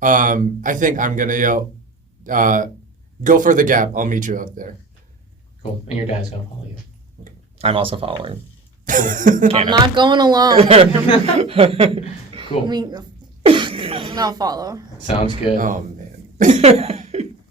I think I'm gonna yell, go for the gap. I'll meet you out there. Cool. And your dad's going to follow you. I'm also following. I'm not going alone. Cool. I'll follow. Sounds good. Oh man.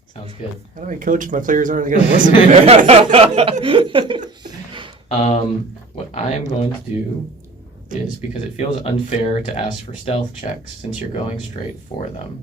Sounds good. How do I coach if my players aren't gonna listen to me? What I am going to do is, because it feels unfair to ask for stealth checks since you're going straight for them.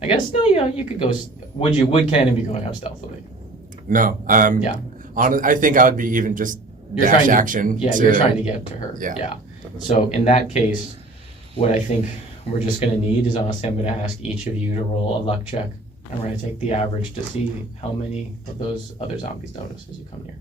I guess, no, you could go. Would Cannon be going up stealthily? No. Yeah. I think I would be even just You're dash trying to, action. you're trying to get to her. Yeah. So in that case, what I think we're just going to need is, honestly, I'm going to ask each of you to roll a luck check. And we're going to take the average to see how many of those other zombies notice as you come near.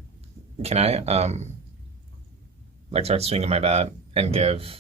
Can I start swinging my bat and give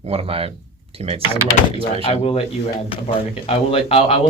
one of my teammates some bardic inspiration? I will let you add a bardic. I will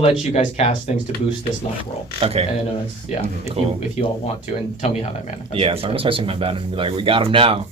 let you guys cast things to boost this luck roll. Okay. And I know it's cool. if you all want to, and tell me how that manifests. Yeah, so I'm gonna start swinging my bat and be like, we got him now.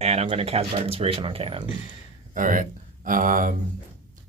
And I'm gonna cast bardic inspiration on Cannon. All right. I'm.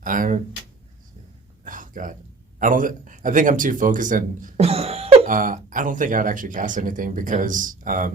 Oh God. I think I'm too focused, and I don't think I would actually cast anything because I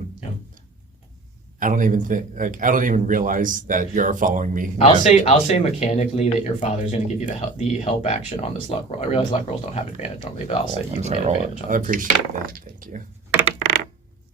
don't even realize that you're following me. I'll say mechanically that your father's going to give you the help action on this luck roll. I realize luck rolls don't have advantage normally, but I'll say you can advantage on I it. appreciate that. Thank you.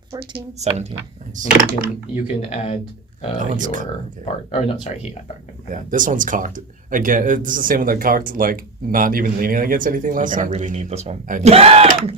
14. 17. Nice. And you can add one's your cocked, okay. part. Or no, sorry, he got part. Yeah, this one's cocked. Again, this is the same one that cocked, like, not even leaning against anything I'm last gonna time. really need this one. I know.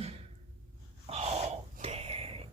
Oh, dang.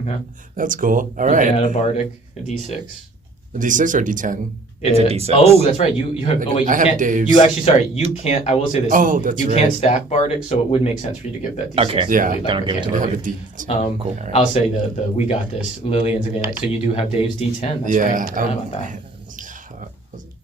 Okay. That's cool. All You right. can add a bardic, a d6. A D6 or D10? It's a D6. Oh, that's right. You have. Like, Oh wait, you I have can't. Dave's. You actually, sorry, you can't. I will say this. Oh, that's you right. can't stack bardic, so it would make sense for you to give that d6. Okay. to Yeah, Lily, then I'll give it to I Lily. have a D10. Cool. All right. I'll say the we got this. Lillian's advantage. So you do have Dave's d10. That's Yeah. right. I forgot about that.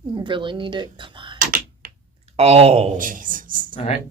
You really need it. Come on. Oh. Jesus. All right.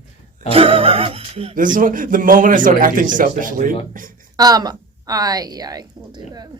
This is what the moment I You start roll your acting D6 stack, selfishly. good luck. I will do that.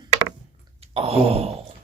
Oh.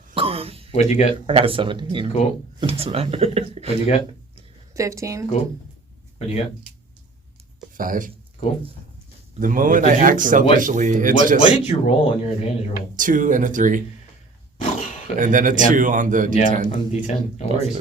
What'd you get? I got a 17. Cool. It doesn't matter. What'd you get? 15. Cool. What'd you get? 5. Cool. The moment What I did you- act selfishly, it's what, just what did you roll on your advantage roll? 2 and a 3. And then a Yeah. 2 on the Yeah, D10. on the d10. No worries.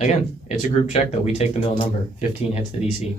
Again, it's a group check though. We take the middle number. 15 hits the DC.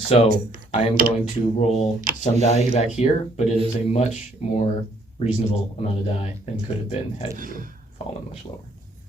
So I am going to roll some die back here, but it is a much more reasonable amount of die than could have been had you fallen much lower.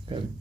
Good.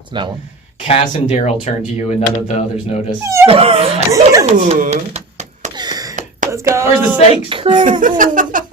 It's not one. Cass and Daryl turn to you, and none of the others notice. Ooh. Let's go. Where's the stakes?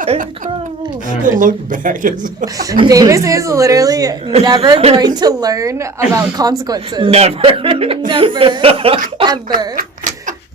Incredible. All right. Look back as Davis is literally never going to learn about consequences. Never. Never. Ever.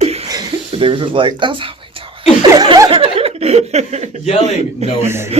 So Davis was like, that's how we do Yelling, no one knows.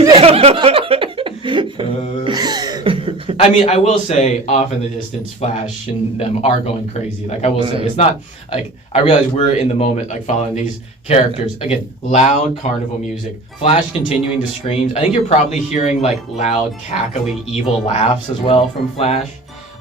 I mean, I will say, off in the distance, Flash and them are going crazy. Like, I will say, it's not, like, I realize we're in the moment, like, following these characters. Again, loud carnival music. Flash continuing to scream. I think you're probably hearing, like, loud, cackly, evil laughs as well from Flash.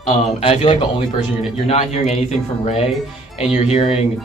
And I feel like the only person you're not hearing anything from Ray, and you're hearing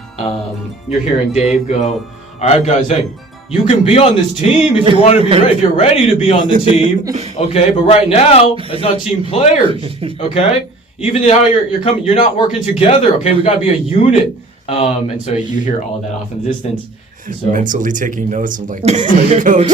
Dave go, all right, guys, hey, you can be on this team if you want to be if you're ready to be on the team, okay? But right now, that's not team players, okay? Even how you're coming, you're not working together, okay? We got to be a unit. And so you hear all that off in the distance. So, mentally taking notes and like, tell your coach.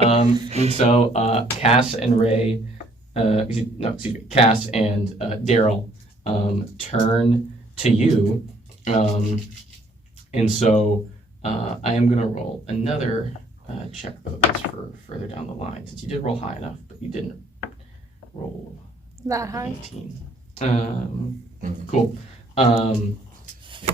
and so Cass and Ray, Cass and Daryl turn to you, and so I am going to roll another check, though, that's for further down the line, since you did roll high enough, but you didn't roll That high. 18. Cool.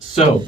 So,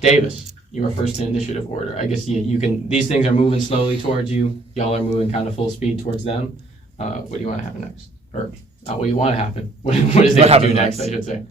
Davis, you are first in initiative order. I guess you can. These things are moving slowly towards you. Y'all are moving kind of full speed towards them. What do you want to happen next? Or not what do you want to happen? What does they do next, I should say?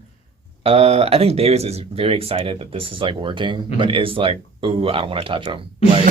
I think Davis is very excited that this is like working, but is like, ooh, I don't want to touch him. Like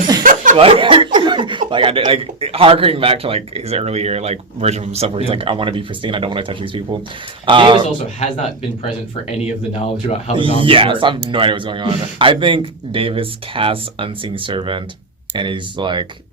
harkening back to like his earlier like version of himself, where he's like, I want to be pristine, I don't want to touch these people. Davis also has not been present for any of the knowledge about how the zombies Yes, I work. have no idea what's going on. I think Davis casts Unseen Servant, and he's like,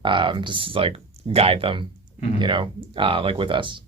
just like guide them, you know, like with us.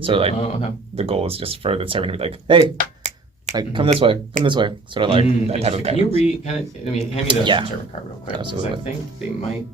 So like, Okay. the goal is just for the servant to be like, hey. Like, come this way, sort of like that type of Can you guidance. hand me the Yeah. servant card real quick? Because I Absolutely. think they might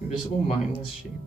invisible, mindless, shapeless.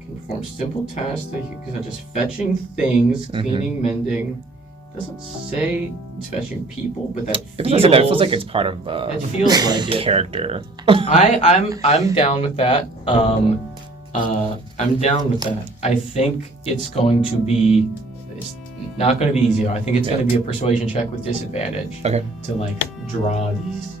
Can perform simple tasks that you can just fetching things, cleaning, mending. Doesn't say it's fetching people, but that It feels. feels like it's part of It feels like it. character. I'm down with that. I'm down with that. I think it's going to be. It's not going to be easy. I think it's going to be a persuasion check with disadvantage. Okay. To like draw these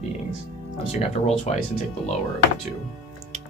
beings. So you're gonna have to roll twice and take the lower of the two.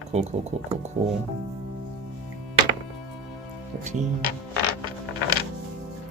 Cool. 15.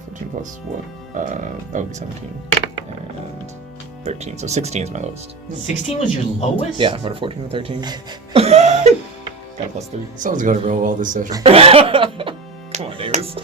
15 plus what? That would be 17. And 13. So 16 is my lowest. 16 was your lowest? Yeah, I got a 14 and 13. Got a plus 3. Someone's going to roll well this session. Come on, Davis.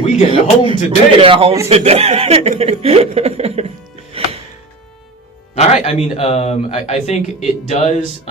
We get it home We today. get home today. All right. I mean, I think it does.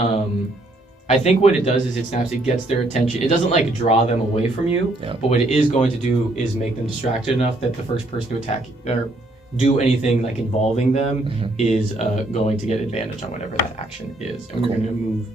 I think what it does is it gets their attention. It doesn't like draw them away from you, but what it is going to do is make them distracted enough that the first person to attack or do anything like involving them is going to get advantage on whatever that action is. And we're going to move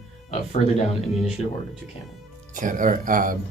further down in the initiative order to Canon.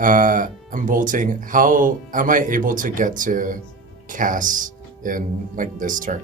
I'm bolting. How am I able to get to Cass in like this turn?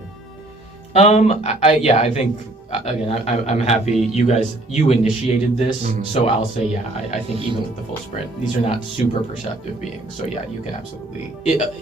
I think again, I'm happy you initiated this, so I'll say I think even with the full sprint, these are not super perceptive beings, so yeah, you can absolutely,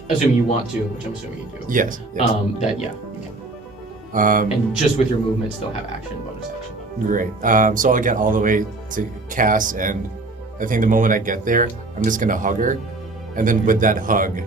assuming you want to, which I'm assuming you do. Yes. You can. And just with your movement, still have bonus action. Great. So I'll get all the way to Cass, and I think the moment I get there, I'm just gonna hug her, and then with that hug,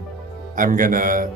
I'm gonna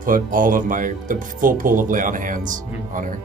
put all of the full pool of lay on hands on her.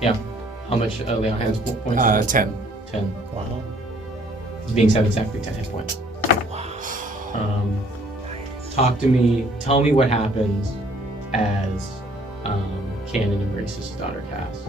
Yeah. How much lay on hands points? 10. 10. Wow. Being said, exactly 10 hit points. Wow. Talk to me. Tell me what happens as Canon embraces his daughter Cass.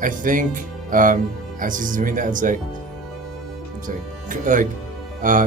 I think as he's doing that, it's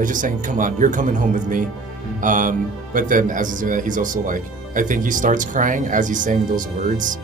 just saying, "Come on, you're coming home with me." But then as he's doing that, he's also like, I think he starts crying as he's saying those words,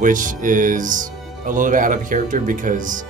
which is a little bit out of character because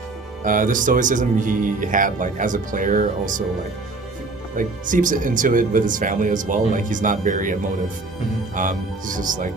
the stoicism he had like as a player also like seeps into it with his family as well. Like he's not very emotive. He's just like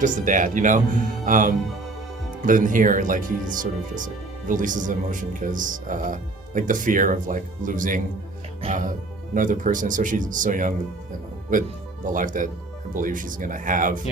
just the dad, you know. But in here, like he sort of just like releases emotion because like the fear of like losing another person. So she's so young, with the life that I believe she's gonna have.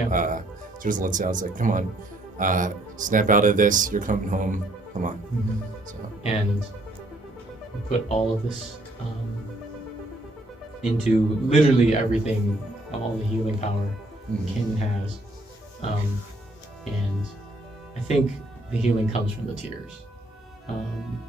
Just lets out. It's like, come on, snap out of this. You're coming home. Come on. So. And we put all of this into literally everything, all the healing power Kin has, and I think the healing comes from the tears,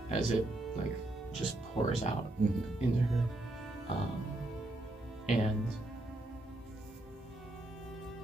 as it like just pours out into her. And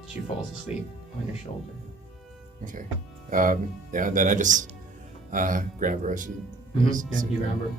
she falls asleep on your shoulder. Okay. And then I just grab her as she. You grab her.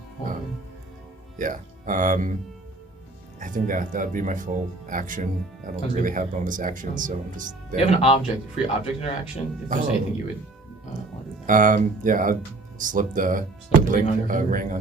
I think that would be my full action. I don't really have bonus actions, so I'm just there. You have an free object interaction. If there's anything you would want to do. I'd slip the ring on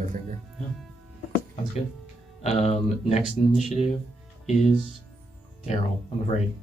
your finger. Yeah. Sounds good. Next initiative is Daryl, I'm afraid.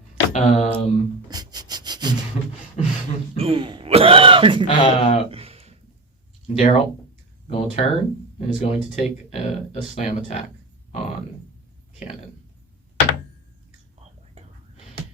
Daryl will turn and is going to take a slam attack on Cannon. Oh my god.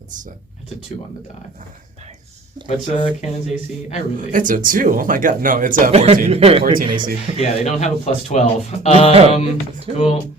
It's a 2 on the die. Nice. What's Cannon's AC? It's a 2. Oh my god. No, it's a 14. 14 AC. Yeah, they don't have a plus 12. Cool.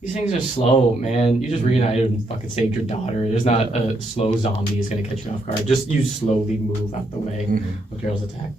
These things are slow, man. You just reunited and fucking saved your daughter. There's not a slow zombie that's gonna catch you off guard. Just you slowly move out the way of Daryl's attack.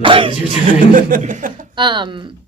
It's your turn.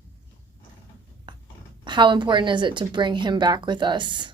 How important is it to bring him back with us?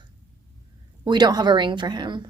We don't have a ring for him.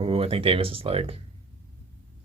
Ooh, I think Davis is like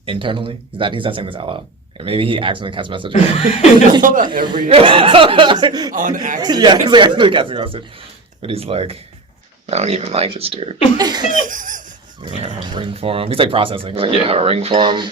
internally. He's not saying this out loud. Maybe he accidentally cast a message. It's about every just on accident. Yeah, he's like accidentally casting a message. But he's like, I don't even like this dude. I have a ring for him. He's like processing. He's like, yeah, I have a ring for him.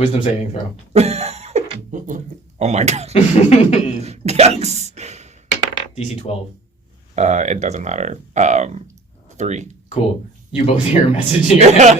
Wisdom saving throw. Oh my god. Yikes. DC 12. It doesn't matter. 3. Cool. You both hear a message in your head.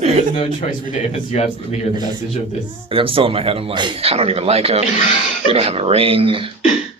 There's no choice for Davis. You absolutely hear the message of this. I'm still in my head. I'm like, I don't even like him. We don't have a ring.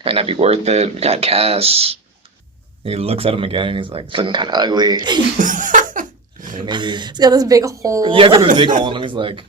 Might not be worth it. We got Cass. And he looks at him again and he's like, it's looking kind of ugly. Maybe. He's got this big hole. Yeah, he's got this big hole, and he's like,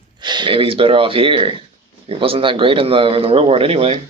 maybe he's better off here. He wasn't that great in the real world anyway.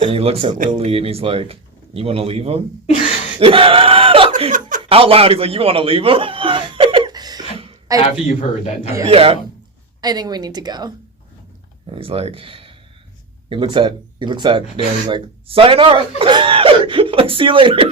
And he looks at Lily and he's like, you want to leave him? Out loud, he's like, you want to leave him? After you've heard that entire dialogue. I think we need to go. And he's like, he looks at Dan, he's like, sayonara! Like, see you later.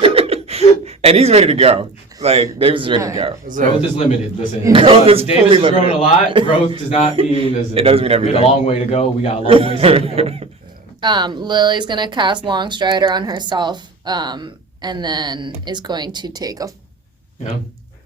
And he's ready to go. Like, Davis is ready to go. Growth is limited. Listen, Growth is fully Davis has limited. grown a lot. Growth does not mean listen, it doesn't mean everything. We got a long way to go. We got a long way to go. Lily's gonna cast Long Strider on herself, and then is going to take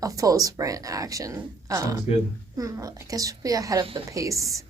a full sprint action. Sounds good. I guess she'll be ahead of the pace,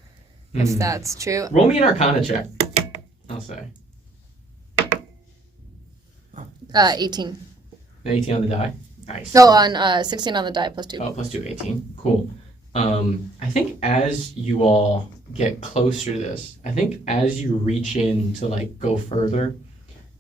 if that's true. Roll me an Arcana check, I'll say. 18. 18 on the die. Nice. No, on 16 on the die, plus 2. Oh, plus 2, 18. Cool. I think as you all get closer to this, I think as you reach in to like go further,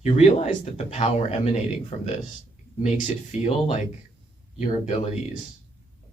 you realize that the power emanating from this makes it feel like your abilities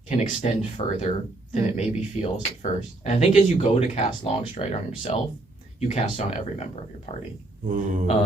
can extend further than it maybe feels at first. And I think as you go to cast Longstride on yourself, you cast on every member of your party. And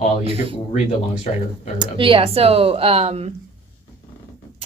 all you can read the Longstrider. Yeah, so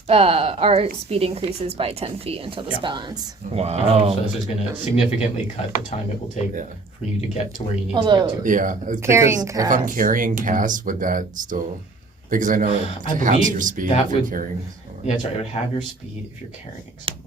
our speed increases by 10 feet until the spell ends. Wow. So this is going to significantly cut the time it will take for you to get to where you need Although- to get to. Yeah, because Carrying if I'm cast. carrying cast, would that still? Because I know it I halves believe your speed that if you're would- carrying. Yeah, that's right. It would have your speed if you're carrying someone.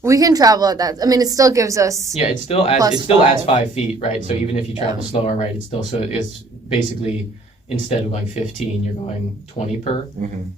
We can travel at that. I mean, it still gives us. Yeah, it still adds. Plus It still adds 5. 5 feet, right? So even if you travel slower, right, it's still it's basically instead of going 15, you're going 20 per.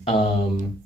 I'm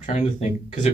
trying to think because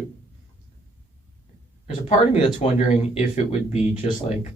there's a part of me that's wondering if it would be just like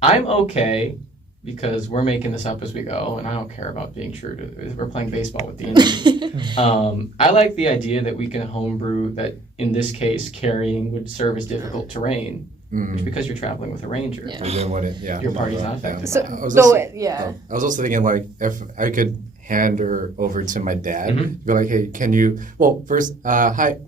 I'm okay because we're making this up as we go, and I don't care about being true to. We're playing baseball with the enemy. I like the idea that we can homebrew that in this case carrying would serve as difficult terrain, which because you're traveling with a ranger, Yeah. Or then what it, yeah. your party's not affected. So, by that. I was though also- it, yeah. I was also thinking like if I could hand her over to my dad, Mhm. be like, hey, can you? Well, first, hi,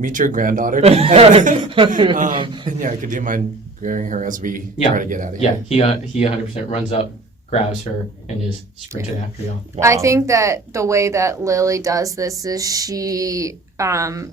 meet your granddaughter. And yeah, could you mind bearing her as we try to get out of Yeah, here? he 100% runs up, grabs her, and is sprinting after y'all. Wow. I think that the way that Lily does this is she,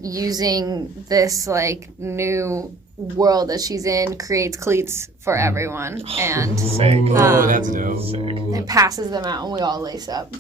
using this like new world that she's in, creates cleats for everyone, and Sick. Oh, that's dope. it passes them out, and we all lace up.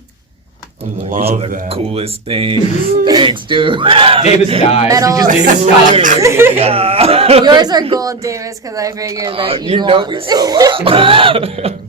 Love the that. coolest things. Thanks, dude. Davis dies Medals. because Davis stops looking at the enemy. Yours are gold, Davis, because I figured that you, you know want me it. so well.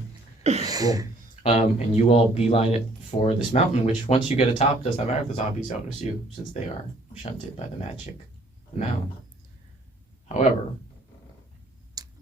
Cool. And you all beeline it for this mountain, which once you get atop, it does not matter if the zombies notice you, since they are shunted by the magic of the mound. However,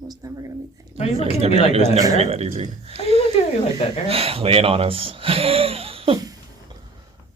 It was never gonna be that. why are you It was looking at never, me like it was that, never Eric? that easy. Why are you looking at me like that, Eric? Lay it on us.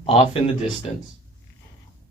Off in the distance,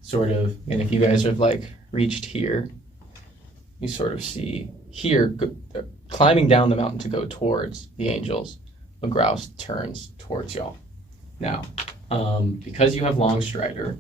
sort of, and if you guys have like reached here, you sort of see here, climbing down the mountain to go towards the angels, a grouse turns towards y'all. Now, because you have Longstrider,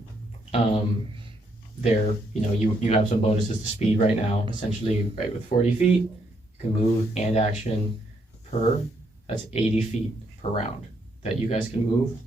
there, you have some bonuses to speed right now. Essentially, right with 40 feet, you can move and action per. That's 80 feet per round that you guys can move.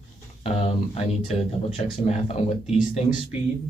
I need to double check some math on what these things' speed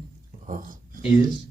is,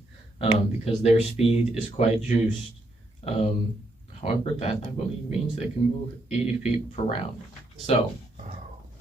because their speed is quite juiced. However, that I believe means they can move 80 feet per round. So,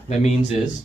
that means is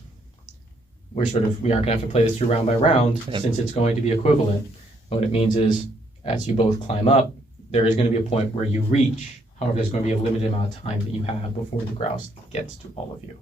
we aren't going to have to play this through round by round since it's going to be equivalent. And what it means is as you both climb up, there is going to be a point where you reach. However, there's going to be a limited amount of time that you have before the grouse gets to all of you.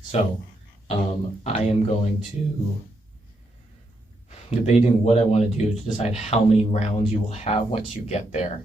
So, I am going to debating what I want to do to decide how many rounds you will have once you get there.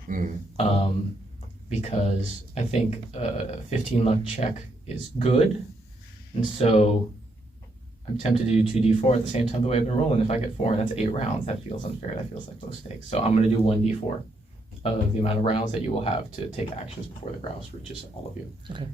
Because I think a 15 luck check is good, and so I'm tempted to do 2d4 at the same time the way I've been rolling. If I get 4, that's 8 rounds. That feels unfair. That feels like low stakes. So I'm going to do 1d4 of the amount of rounds that you will have to take actions before the grouse reaches all of you. Okay.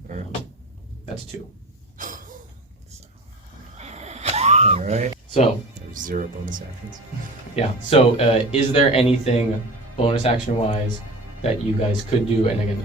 That's 2. All right. So, There's 0 bonus actions. yeah. So, is there anything bonus action-wise that you guys could do? And again,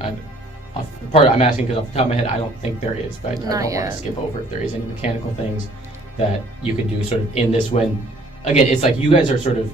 I'm asking because off the top of my head, I don't think there is, but I Not don't want yet. to skip over if there is any mechanical things that you could do sort of in this when, again, it's like you guys are sort of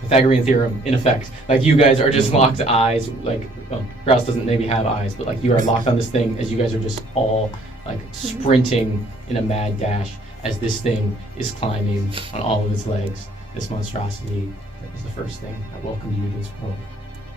Pythagorean theorem in effect. Like you guys are just locked eyes, like, well, Grouse doesn't maybe have eyes, but like you are locked on this thing as you guys are just all like sprinting in a mad dash as this thing is climbing on all of its legs. This monstrosity that was the first thing that welcomed you to this world.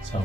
So,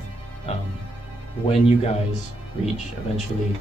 when you guys reach, eventually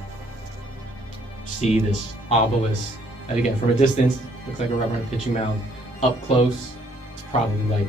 see this obelisk, and again, from a distance, looks like a rubber and pitching mound. Up close, it's probably like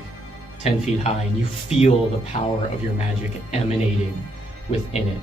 10 feet high, and you feel the power of your magic emanating within it.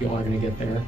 You all are going to get there.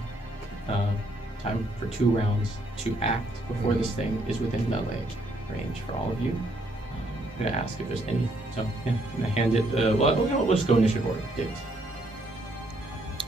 Time for 2 rounds to act before this thing is within melee range for all of you. I'm going to ask if there's any. So, yeah, I'm going to hand it. We'll just go initiative order. Davis.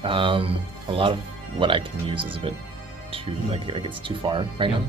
A lot of what I can use is a bit too, like it's too far right now.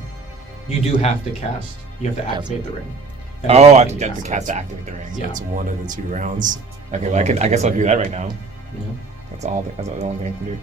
You do have to cast. You have to activate the ring. Oh, I have to cast to activate the ring. So it's one of the 2 rounds. Okay, well, I guess I'll do that right now. Yeah. That's all. That's the only thing I can do.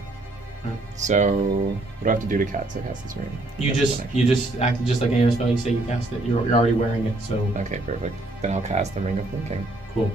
Alright. So, what do I have to do to cast this ring? You just act just like any other spell. You say you cast it. You're already wearing it. So Okay, perfect. Then I'll cast the Ring of Linking. cool.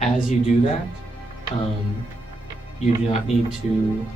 As you do that, you do not need to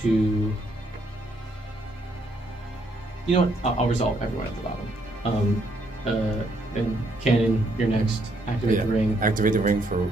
do. You know what? I'll resolve everyone at the bottom. And Cannon, you're next. Activate the ring. Activate the ring for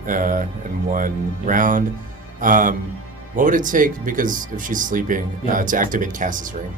in 1 round. What would it take, because if she's sleeping, to activate Cass's ring?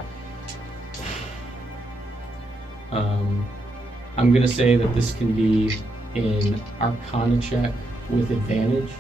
I'm gonna say that this can be in Arcana check with advantage.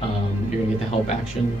You're gonna get the help action.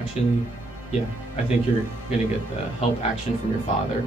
Actually, yeah, I think you're gonna get the help action from your father.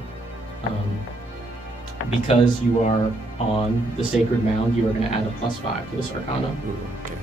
Because you are on the sacred mound, you are gonna add a +5 to this Arcana. Ooh, okay.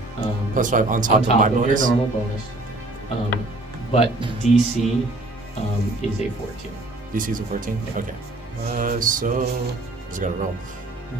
+5 on top of my bonus? Your normal bonus. But DC is a 14. DC is a 14? Yeah. Okay. So, just gotta roll.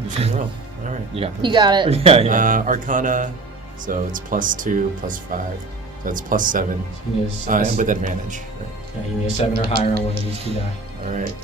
Just gotta roll. All right. Yeah. You got it. Yeah. Arcana, so it's +2, +5. So it's +7. You need And with advantage. Right. yeah, you need a 7 or higher on one of these 2 die. All right.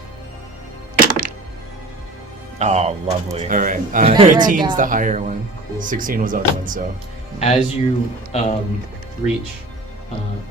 Oh, lovely. All right. Never 18's go. the higher one. 16 was the other one, so. As you reach,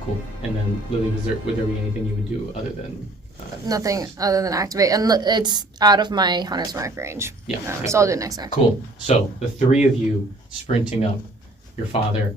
cool. And then Lily, would there be anything you would do other than? Nothing other than activate, and it's out of my hunter's mark range. Yeah. Okay. So I'll do it next time. Cool. So the 3 of you sprinting up, your father,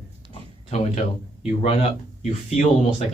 toe in toe. You run up. You feel almost like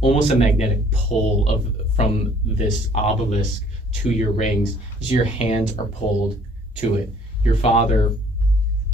almost a magnetic pull from this obelisk to your rings as your hands are pulled to it. Your father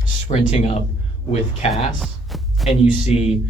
sprinting up with Cass, and you see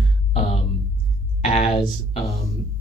as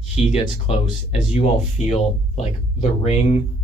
he gets close, as you all feel like the ring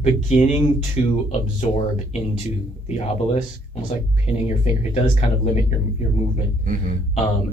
beginning to absorb into the obelisk, almost like pinning your finger. It does kind of limit your movement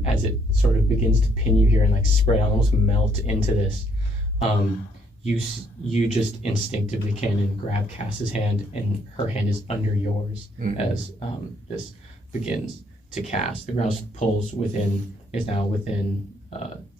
as it sort of begins to pin you here and like spread out, almost melt into this. You just instinctively can grab Cass's hand, and her hand is under yours as this begins to cast. The ground pulls is now within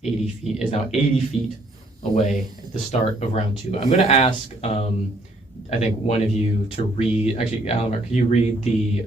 80 feet. Is now 80 feet away at the start of round 2. I'm going to ask, I think, one of you to read. Actually, Alamar, could you read the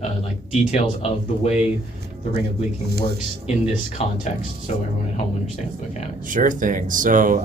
details of the way the Ring of Leaking works in this context, so everyone at home understands the mechanics? Sure thing. So,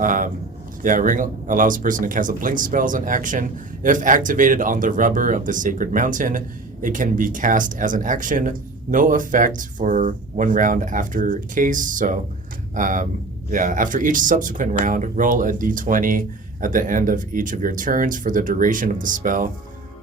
ring allows a person to cast a blink spells in action. If activated on the rubber of the sacred mountain, it can be cast as an action. No effect for 1 round after case. So, after each subsequent round, roll a d20 at the end of each of your turns for the duration of the spell.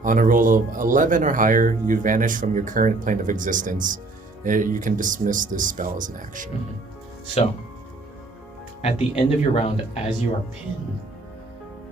On a roll of 11 or higher, you vanish from your current plane of existence. You can dismiss this spell as an action. Mm-hmm. So, at the end of your round, as you are pinned,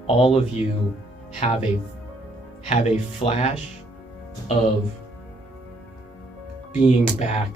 all of you have a flash of being back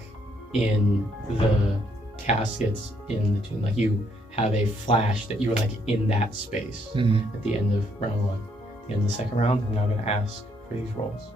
in the caskets in the tomb. Like, you have a flash that you were like in that space at the end of round 1. At the end of the second round, I'm now going to ask for these rolls.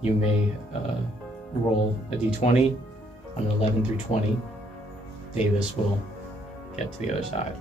You may roll a d20 on an 11 through 20. Davis will get to the other side.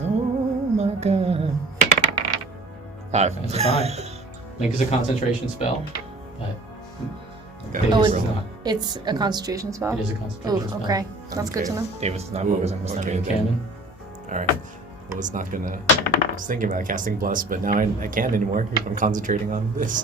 Oh my god. 5. That's a 5. Link is a concentration spell, but Okay. Davis Oh, is not. It's a concentration spell? It is a Ooh, concentration spell. okay. That's good to know. Davis is not focusing this okay, time. Cannon. All right. I was not gonna. I was thinking about casting Bless, but now I can't anymore if I'm concentrating on this.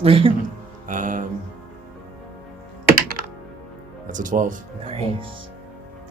That's a 12. Nice.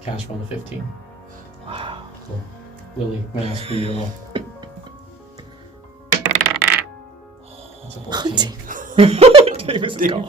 Cash roll to 15. Wow. Cool. Lily, I'm going to ask for you to roll. That's a 14. Davis is gone.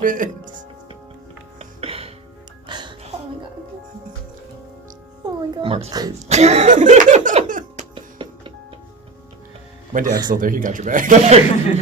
Oh my god. Oh my god. Mark's face. My dad's still there. He got your back.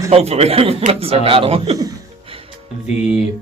Hopefully, that's our battle. The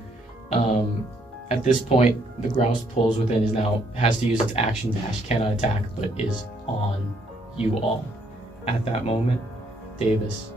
at this point, the grouse pulls within is now has to use its action dash, cannot attack, but is on you all. At that moment, Davis,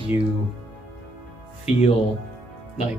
you feel like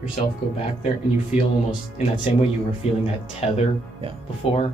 yourself go back there, and you feel almost in that same way you were feeling that tether before.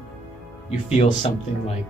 You feel something like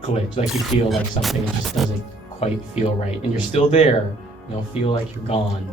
glitch, like you feel like something just doesn't quite feel right, and you're still there. You don't feel like you're gone,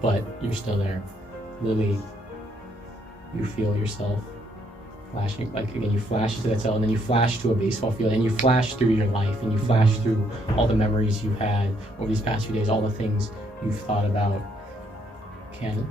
but you're still there. Lily, you feel yourself flashing, like again, you flash into that cell, and then you flash to a baseball field, and you flash through your life, and you flash through all the memories you've had over these past few days, all the things you've thought about. Canon,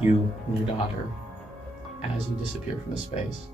you and your daughter, as you disappear from the space,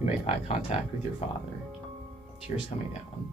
you make eye contact with your father, tears coming down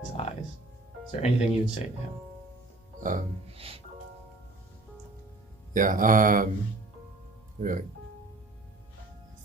his eyes. Is there anything you would say to him? Really.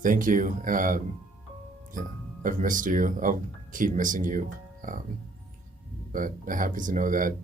Thank you. I've missed you. I'll keep missing you. But I'm happy to know that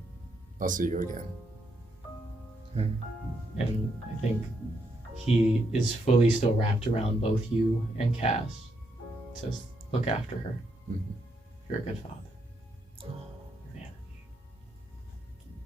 I'll see you again. And I think he is fully still wrapped around both you and Cass. Says, look after her. Mm-hmm. You're a good father. Vanish.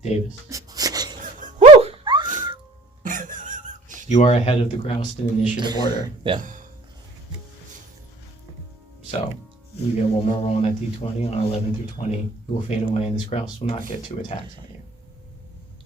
Davis. Woo! You are ahead of the grouse in initiative order. Yeah. So you get one more roll on that d20 on 11 through 20. You will fade away, and this grouse will not get 2 attacks on you.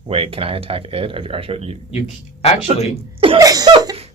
Wait, can I attack it? Or should you? Actually,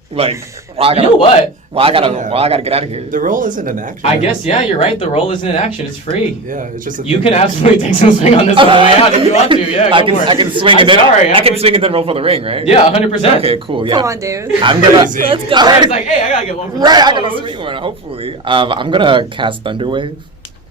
Like, you know what? I gotta get out of here. The roll isn't an action. I guess, yeah, you're right. The roll isn't an action. It's free. Yeah, it's just a You can absolutely take some swing on this on the way out if you want to. Yeah, I go for it. can swing I'm and then sorry, I can swing and then roll for the ring, right? Yeah, 100%. Okay, cool. Yeah. Come on, dude. I'm gonna. Let's go. It's like, hey, I gotta get one for Right, I the gotta pose. swing one. Hopefully, I'm gonna cast Thunderwave.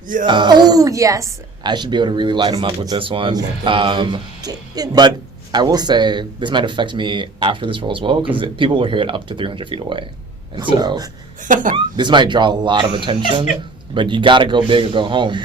Yeah. Oh, yes. I should be able to really light him up with this one. Get in there. But I will say this might affect me after this roll as well because people will hear it up to 300 feet away, and Cool. so this might draw a lot of attention. But you gotta go big or go home.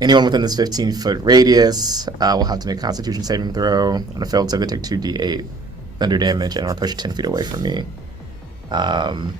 Anyone within this 15-foot radius will have to make a Constitution saving throw. On a failed save, they take 2d8 thunder damage and are pushed 10 feet away from me. And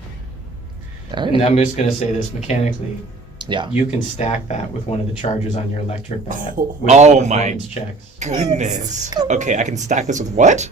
I'm just gonna say this mechanically. Yeah. You can stack that with one of the charges on your electric bat. With Oh the my performance checks. Goodness. Okay, I can stack this with what?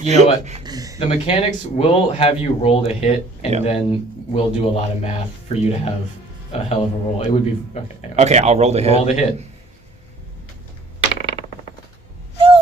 You know what? The mechanics will have you roll to hit, and Yeah. then we'll do a lot of math for you to have a hell of a roll. It would be okay. Anyway. Okay, I'll roll the hit. Roll to hit.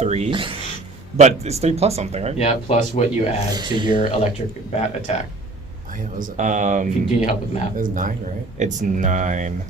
3. But it's 3 plus something, right? Yeah, plus what you add to your electric bat attack. Oh, yeah, was it? If you need help with math. That's 9, right? It's 9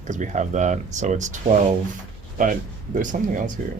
because we have that, so it's 12. But there's something else here.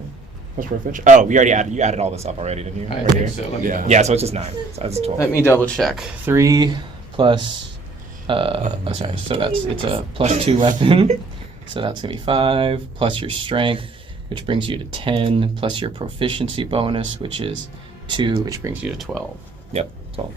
What's proficiency? Oh, we already added. You added all this up already, didn't you? I Right think here? so. Let me Yeah. double Yeah, check. so it's just 9. So that's 12. Let me double check. 3 plus. Sorry. So it's a plus 2 weapon. So that's gonna be 5 plus your strength, which brings you to 10, plus your proficiency bonus, which is 2, which brings you to 12. Yep, 12.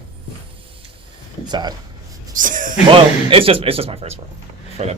Sad. Well, it's just my first roll for that.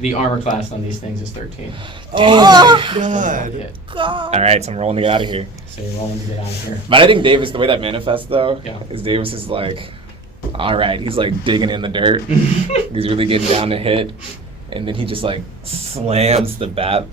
The armor class on these things is 13. Oh, That's not God. it. All right, so I'm rolling to get out of here. So you're rolling to get out of here. But I think Davis, the way that manifests though, Yeah. is Davis is like, all right, he's like digging in the dirt. He's really getting down to hit, and then he just like slams the bat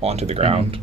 onto the ground.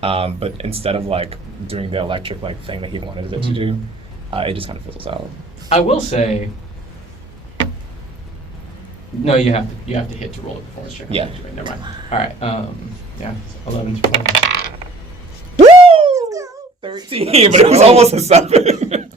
But instead of like doing the electric like thing that he wanted it to do, it just kind of fizzles out. I will say. No, you have to hit to roll a performance check. Yeah. Never mind. All right. Yeah. 11 through 12. Woo! 13, but it was almost a 7.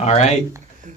All right.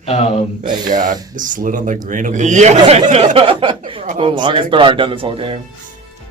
Thank God. Just slid on the grain of the Yeah. The longest throw I've done this whole game.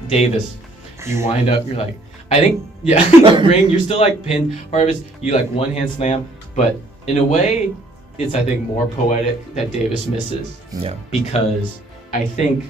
Davis, you wind up. You're like, I think, yeah. The ring. You're still like pinned. Part of it's you like one hand slam, but in a way, it's I think more poetic that Davis misses. Yeah. Because I think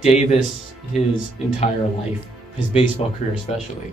Davis, his entire life his baseball career especially,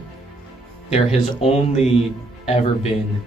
there has only ever been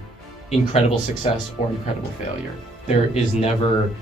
incredible success or incredible failure. There is never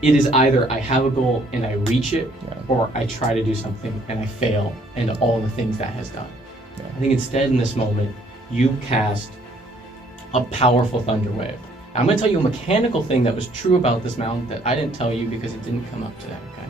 it is either I have a goal and I reach it, or I try to do something and I fail, and all the things that has done. Yeah. I think instead in this moment, you cast a powerful thunder wave. I'm going to tell you a mechanical thing that was true about this mount that I didn't tell you because it didn't come up today, okay?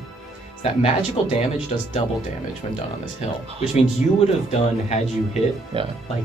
It's that magical damage does double damage when done on this hill, which means you would have done, had you hit, like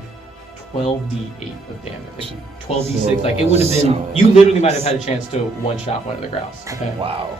12d8 of damage. Like 12d6, like it would have been, you literally might have had a chance to one-shot one of the grouse, okay? Wow.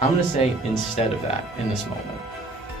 I'm going to say instead of that, in this moment,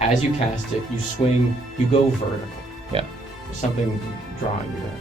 as you cast it, you swing, you go vertical. Yeah. There's something drawing you there.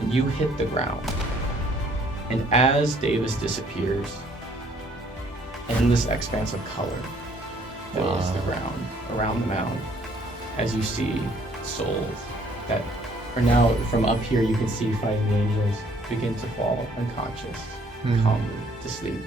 And you hit the ground. And as Davis disappears, endless expanse of color fills the ground around the mound as you see souls that are now, from up here you can see fighting angels begin to fall unconscious, calmly to sleep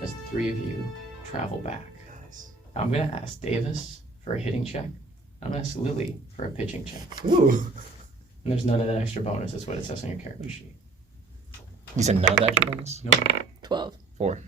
as the three of you travel back. I'm going to ask Davis for a hitting check. I'm going to ask Lily for a pitching check. Ooh. And there's none of that extra bonus. That's what it says on your character sheet. You said none of that extra bonus? Nope. 12. 4.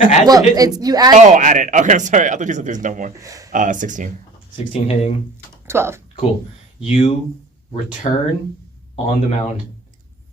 Well, it's you add. Oh, add it. Okay, I'm sorry. I thought you said there's no more. 16. 16 hitting. 12. Cool. You return on the mound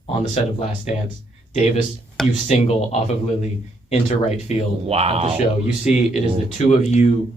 on the set of Last Dance. Davis, you single off of Lily into right field Wow. of the show. You see it is the two of you,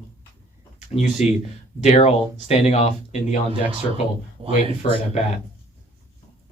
and you see Daryl standing off in the on-deck circle waiting for an at-bat.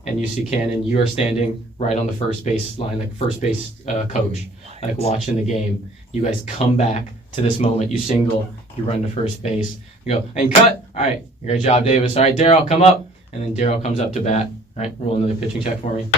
And you see Cannon, you are standing right on the first base line, like first base coach, like watching the game. You guys come back to this moment. You single, you run to first base. You go, and cut. All right, great job, Davis. All right, Daryl, come up. And then Daryl comes up to bat. All right, roll another pitching check for me.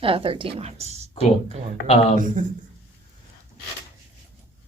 13. Cool. As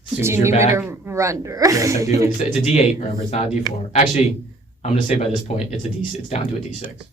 soon as Do you you're need back, me to run? yes, I do. It's a D8. Remember, it's not a D4. Actually, I'm gonna say by this point it's a D. It's down to a D6.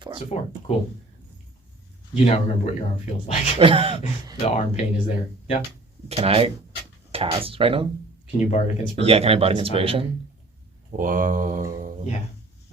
4. It's a 4. Cool. You now remember what your arm feels like. The arm pain is there. Yeah. Can I cast right now? Can you bardic inspiration? Yeah, can I bardic inspiration? Whoa. Yeah.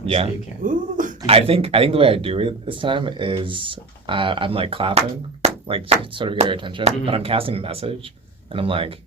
Yeah. You can. Ooh. I think the way I do it this time is I'm like clapping, like to sort of get her attention, but I'm casting a message, and I'm like,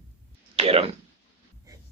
get him,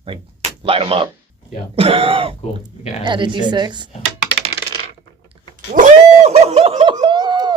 like light him up. Yeah. Cool. You can Add a D6. Yeah.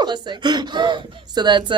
Plus 6. So that's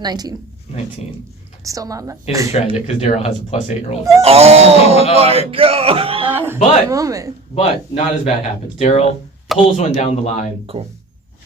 19. 19. Still not enough. It is tragic because Daryl has a +8 roll. Oh my god! But Moment. But not as bad happens. Daryl pulls one down the line. Cool.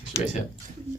Extra base hit.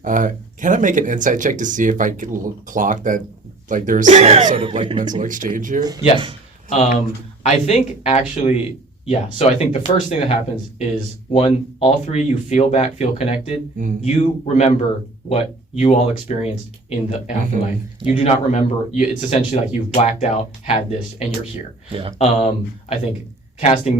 Can I make an insight check to see if I can clock that, like, there's some sort of, like, mental exchange here? Yes. I think actually, yeah. So I think the first thing that happens is one, all three you feel connected. You remember what you all experienced in the afterlife. You do not remember. It's essentially like you've blacked out, had this, and you're here. Yeah. I think casting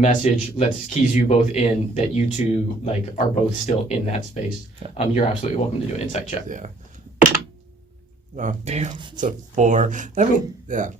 message keys you both in that you two like are both still in that space. You're absolutely welcome to do an insight check. Yeah. Oh, damn. It's a 4. I mean, yeah.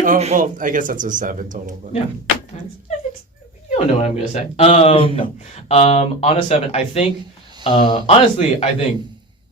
Oh, well, I guess that's a 7 total. But. Yeah. You don't know what I'm going to say. No. On a 7, I think, honestly, I think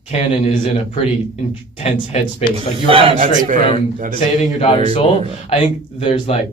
Cannon is in a pretty intense headspace. Like, you were coming That's straight fair. from That is saving your daughter's very soul. fair. I think there's I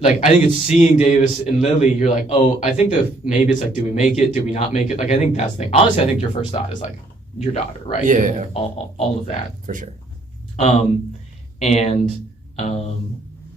think it's seeing Davis and Lily, you're like, oh, I think maybe it's like, do we make it? Do we not make it? Like, I think that's the thing. Honestly, I think your first thought is like, your daughter, right? Yeah. All of that. For sure.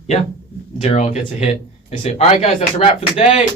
Yeah, Daryl gets a hit. They say, all right, guys, that's a wrap for the day.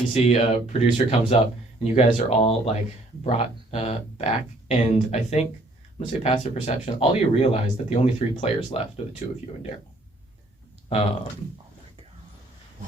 You see a producer comes up, and you guys are all, like, brought back. And I think, I'm going to say passive perception, all you realize that the only 3 players left are the 2 of you and Daryl.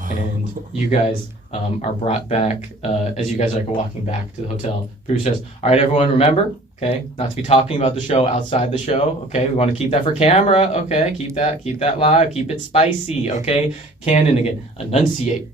And you guys are brought back as you guys are like walking back to the hotel. Producer says, all right, everyone, remember, okay, not to be talking about the show outside the show, okay? We want to keep that for camera, okay? Keep that live, keep it spicy, okay? Cannon again, enunciate,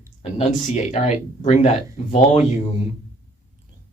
all right? Bring that volume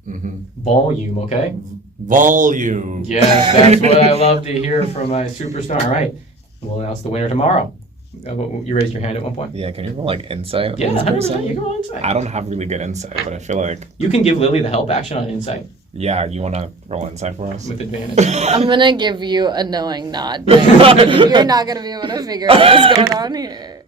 Volume, okay? Volume. Yes, that's what I love to hear from my superstar. All right, we'll announce the winner tomorrow. You raised your hand at one point. Yeah, can you roll like insight? Yeah, on this 100%. person? You can roll insight. I don't have really good insight, but I feel like You can give Lily the help action on insight yeah. You want to roll insight for us? with advantage. I'm gonna give you a knowing nod. But you're not gonna be able to figure out what's going on here.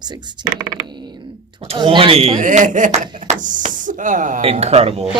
16, 20. 20. Yes. Incredible.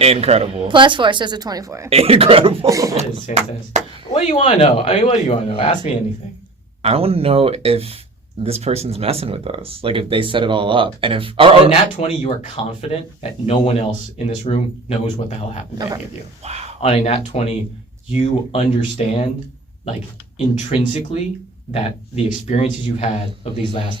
Incredible. Plus 4, so it's a 24. Incredible. That is fantastic. What do you want to know? I mean, what do you want to know? Ask me anything. I want to know if this person's messing with us. Like if they set it all up, and if On Nat 20, you are confident that no one else in this room knows what the hell happened to any of you. Wow. On a Nat 20, you understand, like intrinsically, that the experiences you've had of these last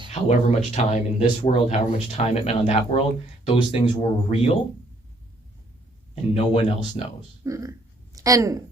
however much time in this world, however much time it meant on that world, those things were real, and no one else knows. And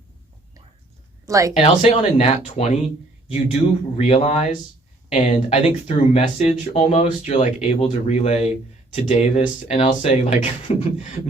like, And I'll say on a Nat 20, you do realize, and I think through message almost, you're like able to relay to Davis, and I'll say like,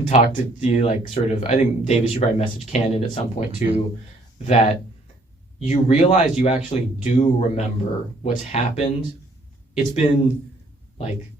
talk to you like sort of, I think Davis, you probably message Cannon at some point too, that you realize you actually do remember what's happened. It's been like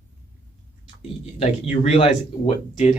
you realize what did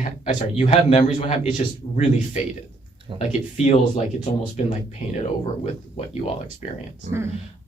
you have memories of what happened, it's just really faded. Like it feels like it's almost been like painted over with what you all experienced.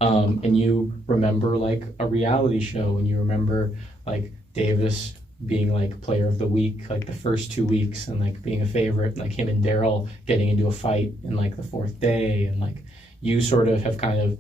And you remember like a reality show, and you remember like Davis being like player of the week like the first 2 weeks, and like being a favorite, like him and Daryl getting into a fight in like the 4th day, and like you sort of have kind of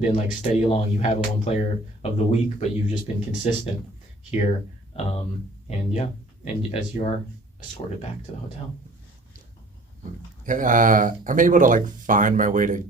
been like steady along. You haven't won player of the week, but you've just been consistent here. And as you are escorted back to the hotel. I'm able to like find my way to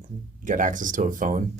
get access to a phone.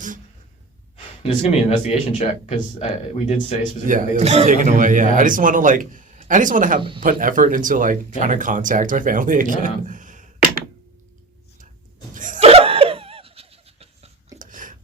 This is gonna be an investigation check because we did say Yeah, specifically. it was taken away. Yeah, I just want to have put effort into like trying to contact my family again.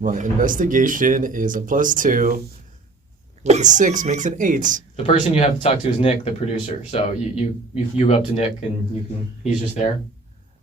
My investigation is a +2. With a 6 makes an 8. The person you have to talk to is Nick, the producer. So you go up to Nick and he's just there.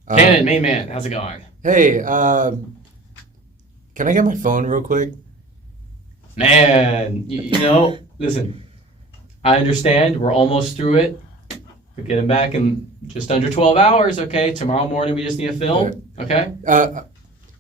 Cannon, main man, how's it going? Hey, can I get my phone real quick? Man, listen, I understand. We're almost through it. We're getting back in just under 12 hours, okay? Tomorrow morning we just need a film, okay?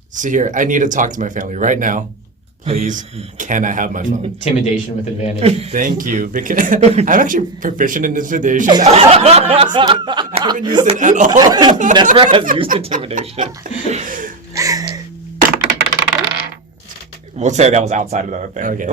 See here, I need to talk to my family right now. Please, can I have my phone? Intimidation with advantage. Thank you. Because I'm actually proficient in intimidation. I haven't used it at all. Never has used intimidation. We'll say that was outside of the other thing. Okay.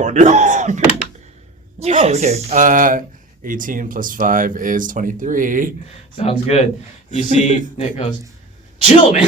Yes. Oh, okay. 18 plus 5 is 23. Sounds good. You see Nick goes, chill, man.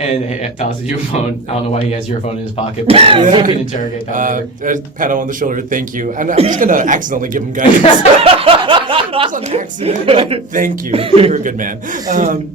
and tosses you a phone. I don't know why he has your phone in his pocket, but you can interrogate that later. Pat him on the shoulder, thank you. And I'm just going to accidentally give him guidance. Just on accident. Like, thank you. You're a good man.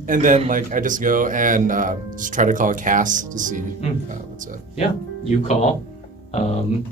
And then, I just go and just try to call Cass to see what's up. Yeah, you call, and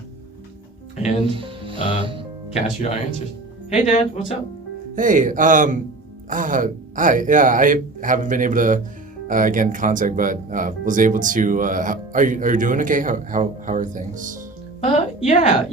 Cass, your daughter answers. Hey, Dad, what's up? Hey, hi. Yeah, I haven't been able to get in contact, but was able to. Are you doing okay? How are things? Yeah.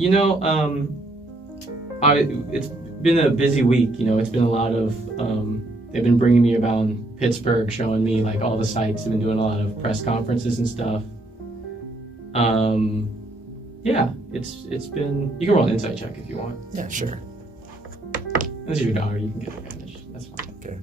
It's been a busy week. It's been a lot of. They've been bringing me around Pittsburgh, showing me all the sites. I've been doing a lot of press conferences and stuff. Yeah, it's been. You can roll an insight check if you want. Yeah, sure. This is your daughter. You can get advantage. That's fine. Okay.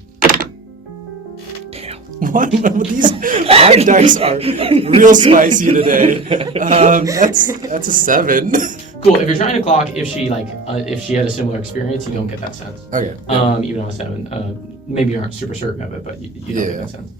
What? These my dice are real spicy today. That's a 7. Cool. If you're trying to clock if she if she had a similar experience, you don't get that sense. Okay. Even on a 7, maybe you aren't super certain of it, but you don't get that sense.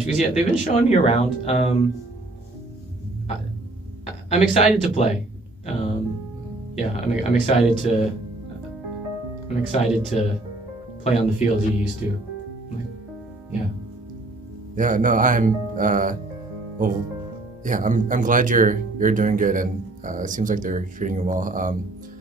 She goes, yeah, they've been showing me around. I'm excited to play. Yeah, I'm excited to. I'm excited to play on the field you used to. Yeah. Yeah. No, I'm. Well, yeah. I'm glad you're doing good, and it seems like they're treating you well.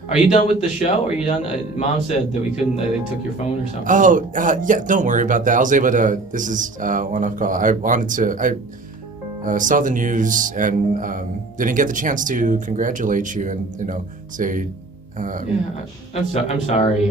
Are you done with the show? Are you done? Mom said that we couldn't. They took your phone or something. Oh, yeah, don't worry about that. I was able to, this is one-off call. I saw the news and didn't get the chance to congratulate you and, say... Yeah, I'm sorry.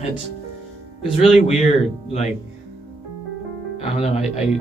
It's really weird. Like, I don't know. I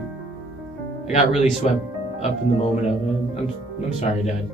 got really swept up in the moment of it. I'm sorry, Dad.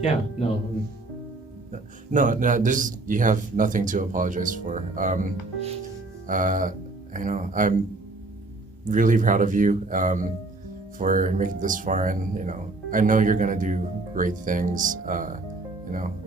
Yeah, no. No, you have nothing to apologize for. I'm really proud of you for making this far, and I know you're gonna do great things. I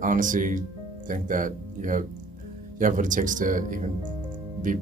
honestly think that you have what it takes to even be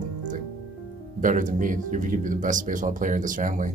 better than me. You could be the best baseball player in this family.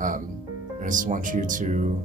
I just want you to,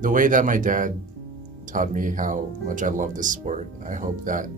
the way that my dad taught me how much I love this sport, I hope that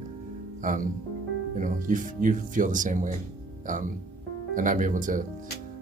you feel the same way, and I'm able to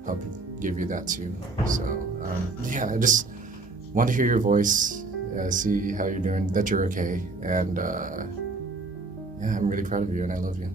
help give you that too. So I just want to hear your voice, see how you're doing, that you're okay, and I'm really proud of you, and I love you.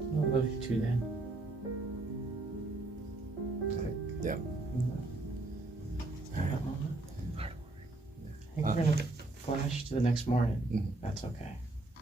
I love you too, Dad. Yeah. I think we're gonna flash to the next morning. Mhm. That's okay. I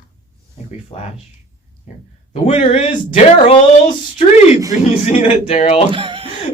think we flash here. The winner is Daryl Streep. And you see that Daryl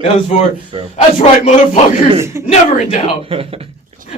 comes for. That's right, motherfuckers. Never in doubt. I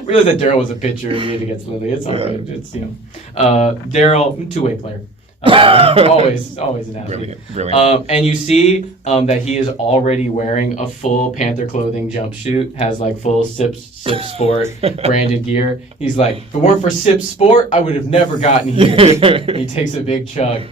realized that Daryl was a pitcher and he had against Lily. It's all good. It's Daryl, two-way player. Always an athlete. Brilliant. And you see that he is already wearing a full Panther clothing jumpsuit, has like full Sip Sport branded gear. He's like, if it weren't for Sip Sport, I would have never gotten here. He takes a big chug.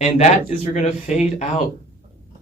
And that is, we're going to fade out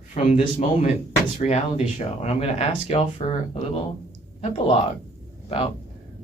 from this moment, this reality show. And I'm going to ask y'all for a little epilogue about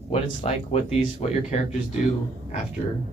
what it's like, what your characters do after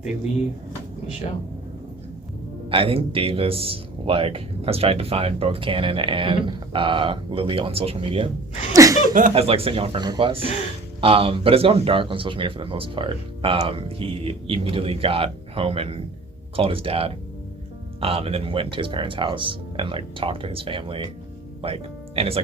they leave the show. I think Davis has tried to find both Cannon and Lily on social media. Has sent y'all friend requests. But it's gone dark on social media for the most part. He immediately got home and called his dad, and then went to his parents' house and talked to his family, and it's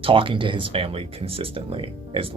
talking to his family consistently is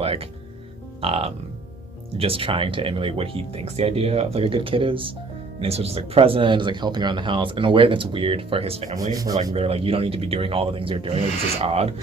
just trying to emulate what he thinks the idea of a good kid is. And he's just present, is helping around the house in a way that's weird for his family, where they're you don't need to be doing all the things you're doing. This is odd.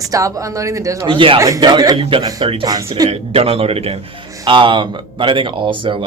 Stop unloading the dishwasher. Yeah, no, you've done that 30 times today. Don't unload it again. But I think also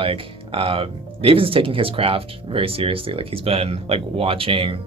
Davis is taking his craft very seriously. He's been watching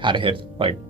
how to hit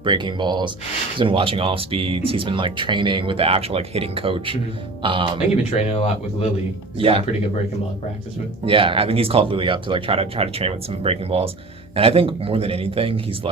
breaking balls. He's been watching off speeds. He's been training with the actual hitting coach. Mm-hmm. I think you've been training a lot with Lily. He's got a pretty good breaking ball practice with. Yeah, I think he's called Lily up to try to train with some breaking balls. And I think more than anything, he's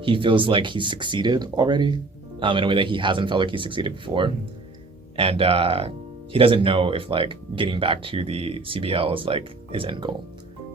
he feels like he's succeeded already, in a way that he hasn't felt like he's succeeded before. Mm-hmm. And he doesn't know if getting back to the CBL is his end goal.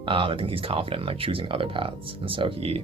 I think he's confident in choosing other paths, and so he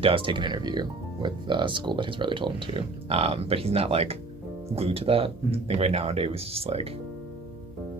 does take an interview with the school that his brother told him to. But he's not glued to that. Mm-hmm. I think right now Davis is just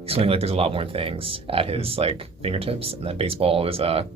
he's feeling there's a lot more things at his fingertips, and that baseball is a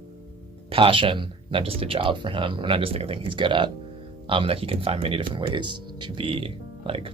passion, not just a job for him, or not just a thing he's good at. And that he can find many different ways to be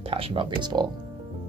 passionate about baseball.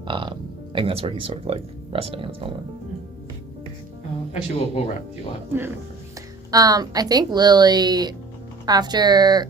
I think that's where he's sort of resting in this moment. Actually, we'll wrap with you up. Yeah. I think Lily, after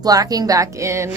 blacking back in,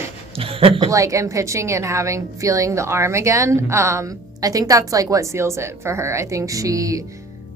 and pitching and feeling the arm again, mm-hmm. I think that's what seals it for her. I think she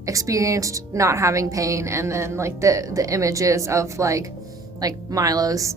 experienced not having pain, and then the images of Milo's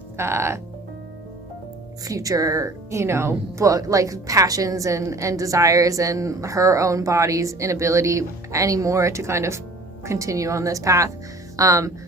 future, book, passions and desires, and her own body's inability anymore to kind of continue on this path.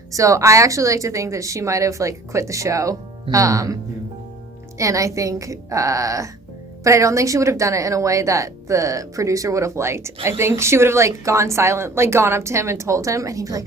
So I actually like to think that she might have quit the show. And I think, but I don't think she would have done it in a way that the producer would have liked. I think she would have gone silent, gone up to him and told him, and he'd be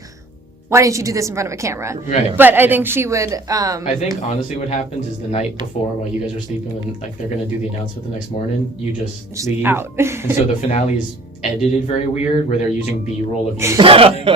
why didn't you do this in front of a camera? Right. But I think she would. I think honestly, what happens is the night before, while you guys are sleeping, when like they're gonna do the announcement the next morning, you just leave, out. and so the finale is edited very weird, where they're using B-roll of you sleeping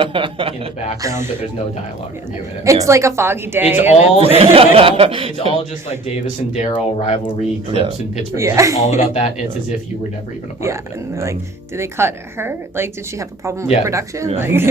in the background, but there's no dialogue from you in it. It's like a foggy day. It's all just like Davis and Daryl rivalry clips in Pittsburgh. Yeah. It's just all about that. It's as if you were never even a part of it. And they're like, did they cut her? Like, did she have a problem with Yeah. production? Yeah. Like,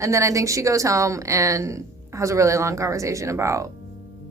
and then I think she goes home and has a really long conversation about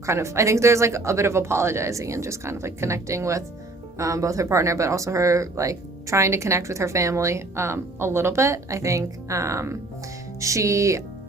kind of, I think there's like a bit of apologizing and just kind of like connecting with both her partner, but also her like trying to connect with her family a little bit. I think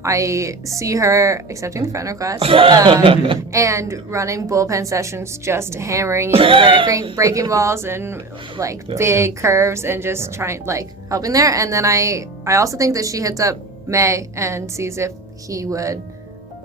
I see her accepting the friend request and running bullpen sessions, just hammering you, breaking balls and like big curves and just trying like helping there. And then I also think that she hits up May and sees if he would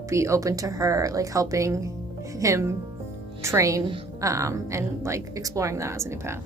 be open to her like helping him train and like exploring that as a new path.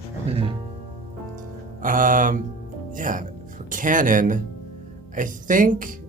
Yeah, for Canon, I think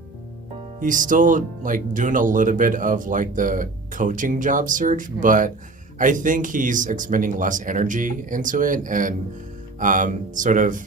he's still like doing a little bit of like the coaching job search, but I think he's expending less energy into it and sort of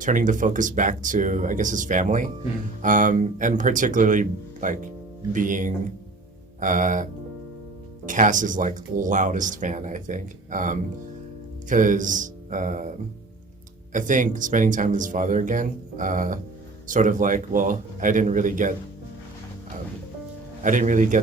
turning the focus back to, I guess, his family, and particularly like being Cass's like loudest fan, I think, because I think spending time with his father again, sort of like, well, I didn't really get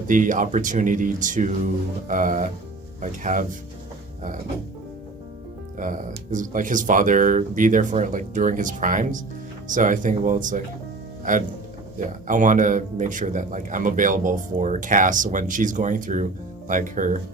the opportunity to like have his father be there for like during his primes. So I think, well, it's like I want to make sure that like I'm available for Cass when she's going through like her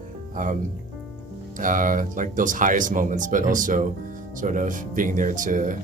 like those highest moments, but also sort of being there to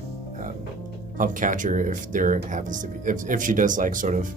help catch her if there happens to be if she does like sort of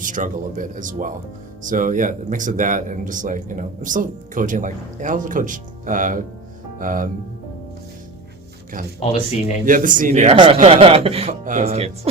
struggle a bit as well. So yeah, a mix of that and just like, you know, I'm still coaching. Like, yeah, I was a coach. God. All the C names. Yeah, the C names. Those kids.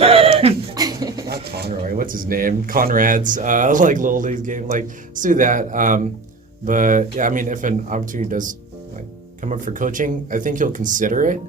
Not Conroy. What's his name? Conrad's like little league game. Like, let's do that. But yeah, I mean, if an opportunity does like come up for coaching, I think he'll consider it.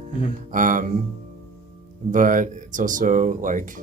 But it's also like,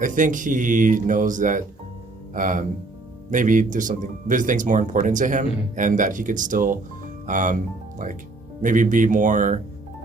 I think he knows that maybe there's things more important to him, and that he could still like maybe be more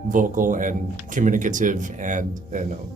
vocal and communicative and, you know,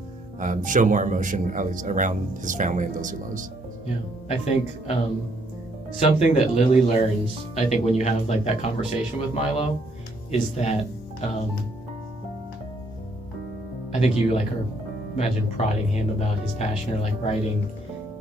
show more emotion, at least around his family and those he loves. Yeah, I think something that Lily learns, I think, when you have like that conversation with Milo, is that I think you like are imagine prodding him about his passion or like writing,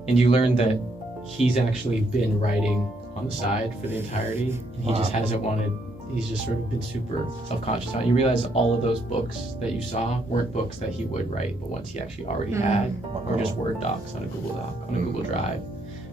and you learn that he's actually been writing on the side for the entirety, and he just hasn't wanted. He's just sort of been super self-conscious on it. You realize all of those books that you saw weren't books that he would write, but ones he actually already had, or just Word docs on a Google Doc, on a Google Drive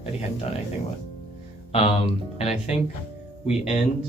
that he hadn't done anything with. And I think we end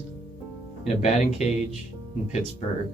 in a batting cage in Pittsburgh.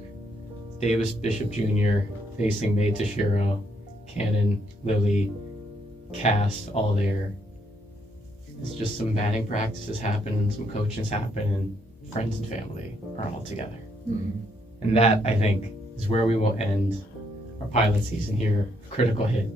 Davis Bishop Jr. facing May Tashiro, Cannon, Lily, Cass, all there. It's just some batting practices happen, and some coachings happen, and friends and family are all together. And that, I think, is where we will end our pilot season here, Critical Hit.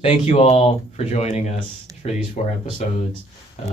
Thank you all for joining us for these 4 episodes.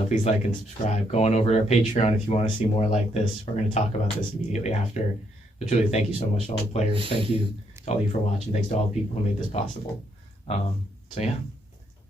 Please like and subscribe. Go on over to our Patreon if you want to see more like this. We're going to talk about this immediately after. But truly, thank you so much to all the players. Thank you to all of you for watching. Thanks to all the people who made this possible. So yeah,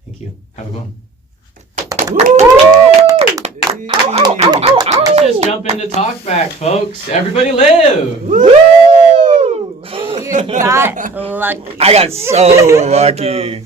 thank you. Have a good one. Let's just jump into talkback, folks. Everybody live! You got lucky. I got so lucky.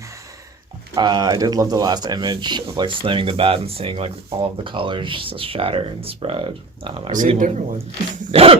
I did love the last image of like slamming the bat and seeing like all of the colors just shatter and spread. I Saved really everyone.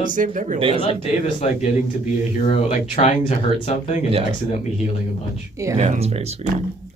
Saved everyone. I love Davis like getting to be a hero, like trying to hurt something and accidentally healing a bunch. Yeah. Yeah, that's very sweet.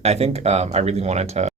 I think I really wanted to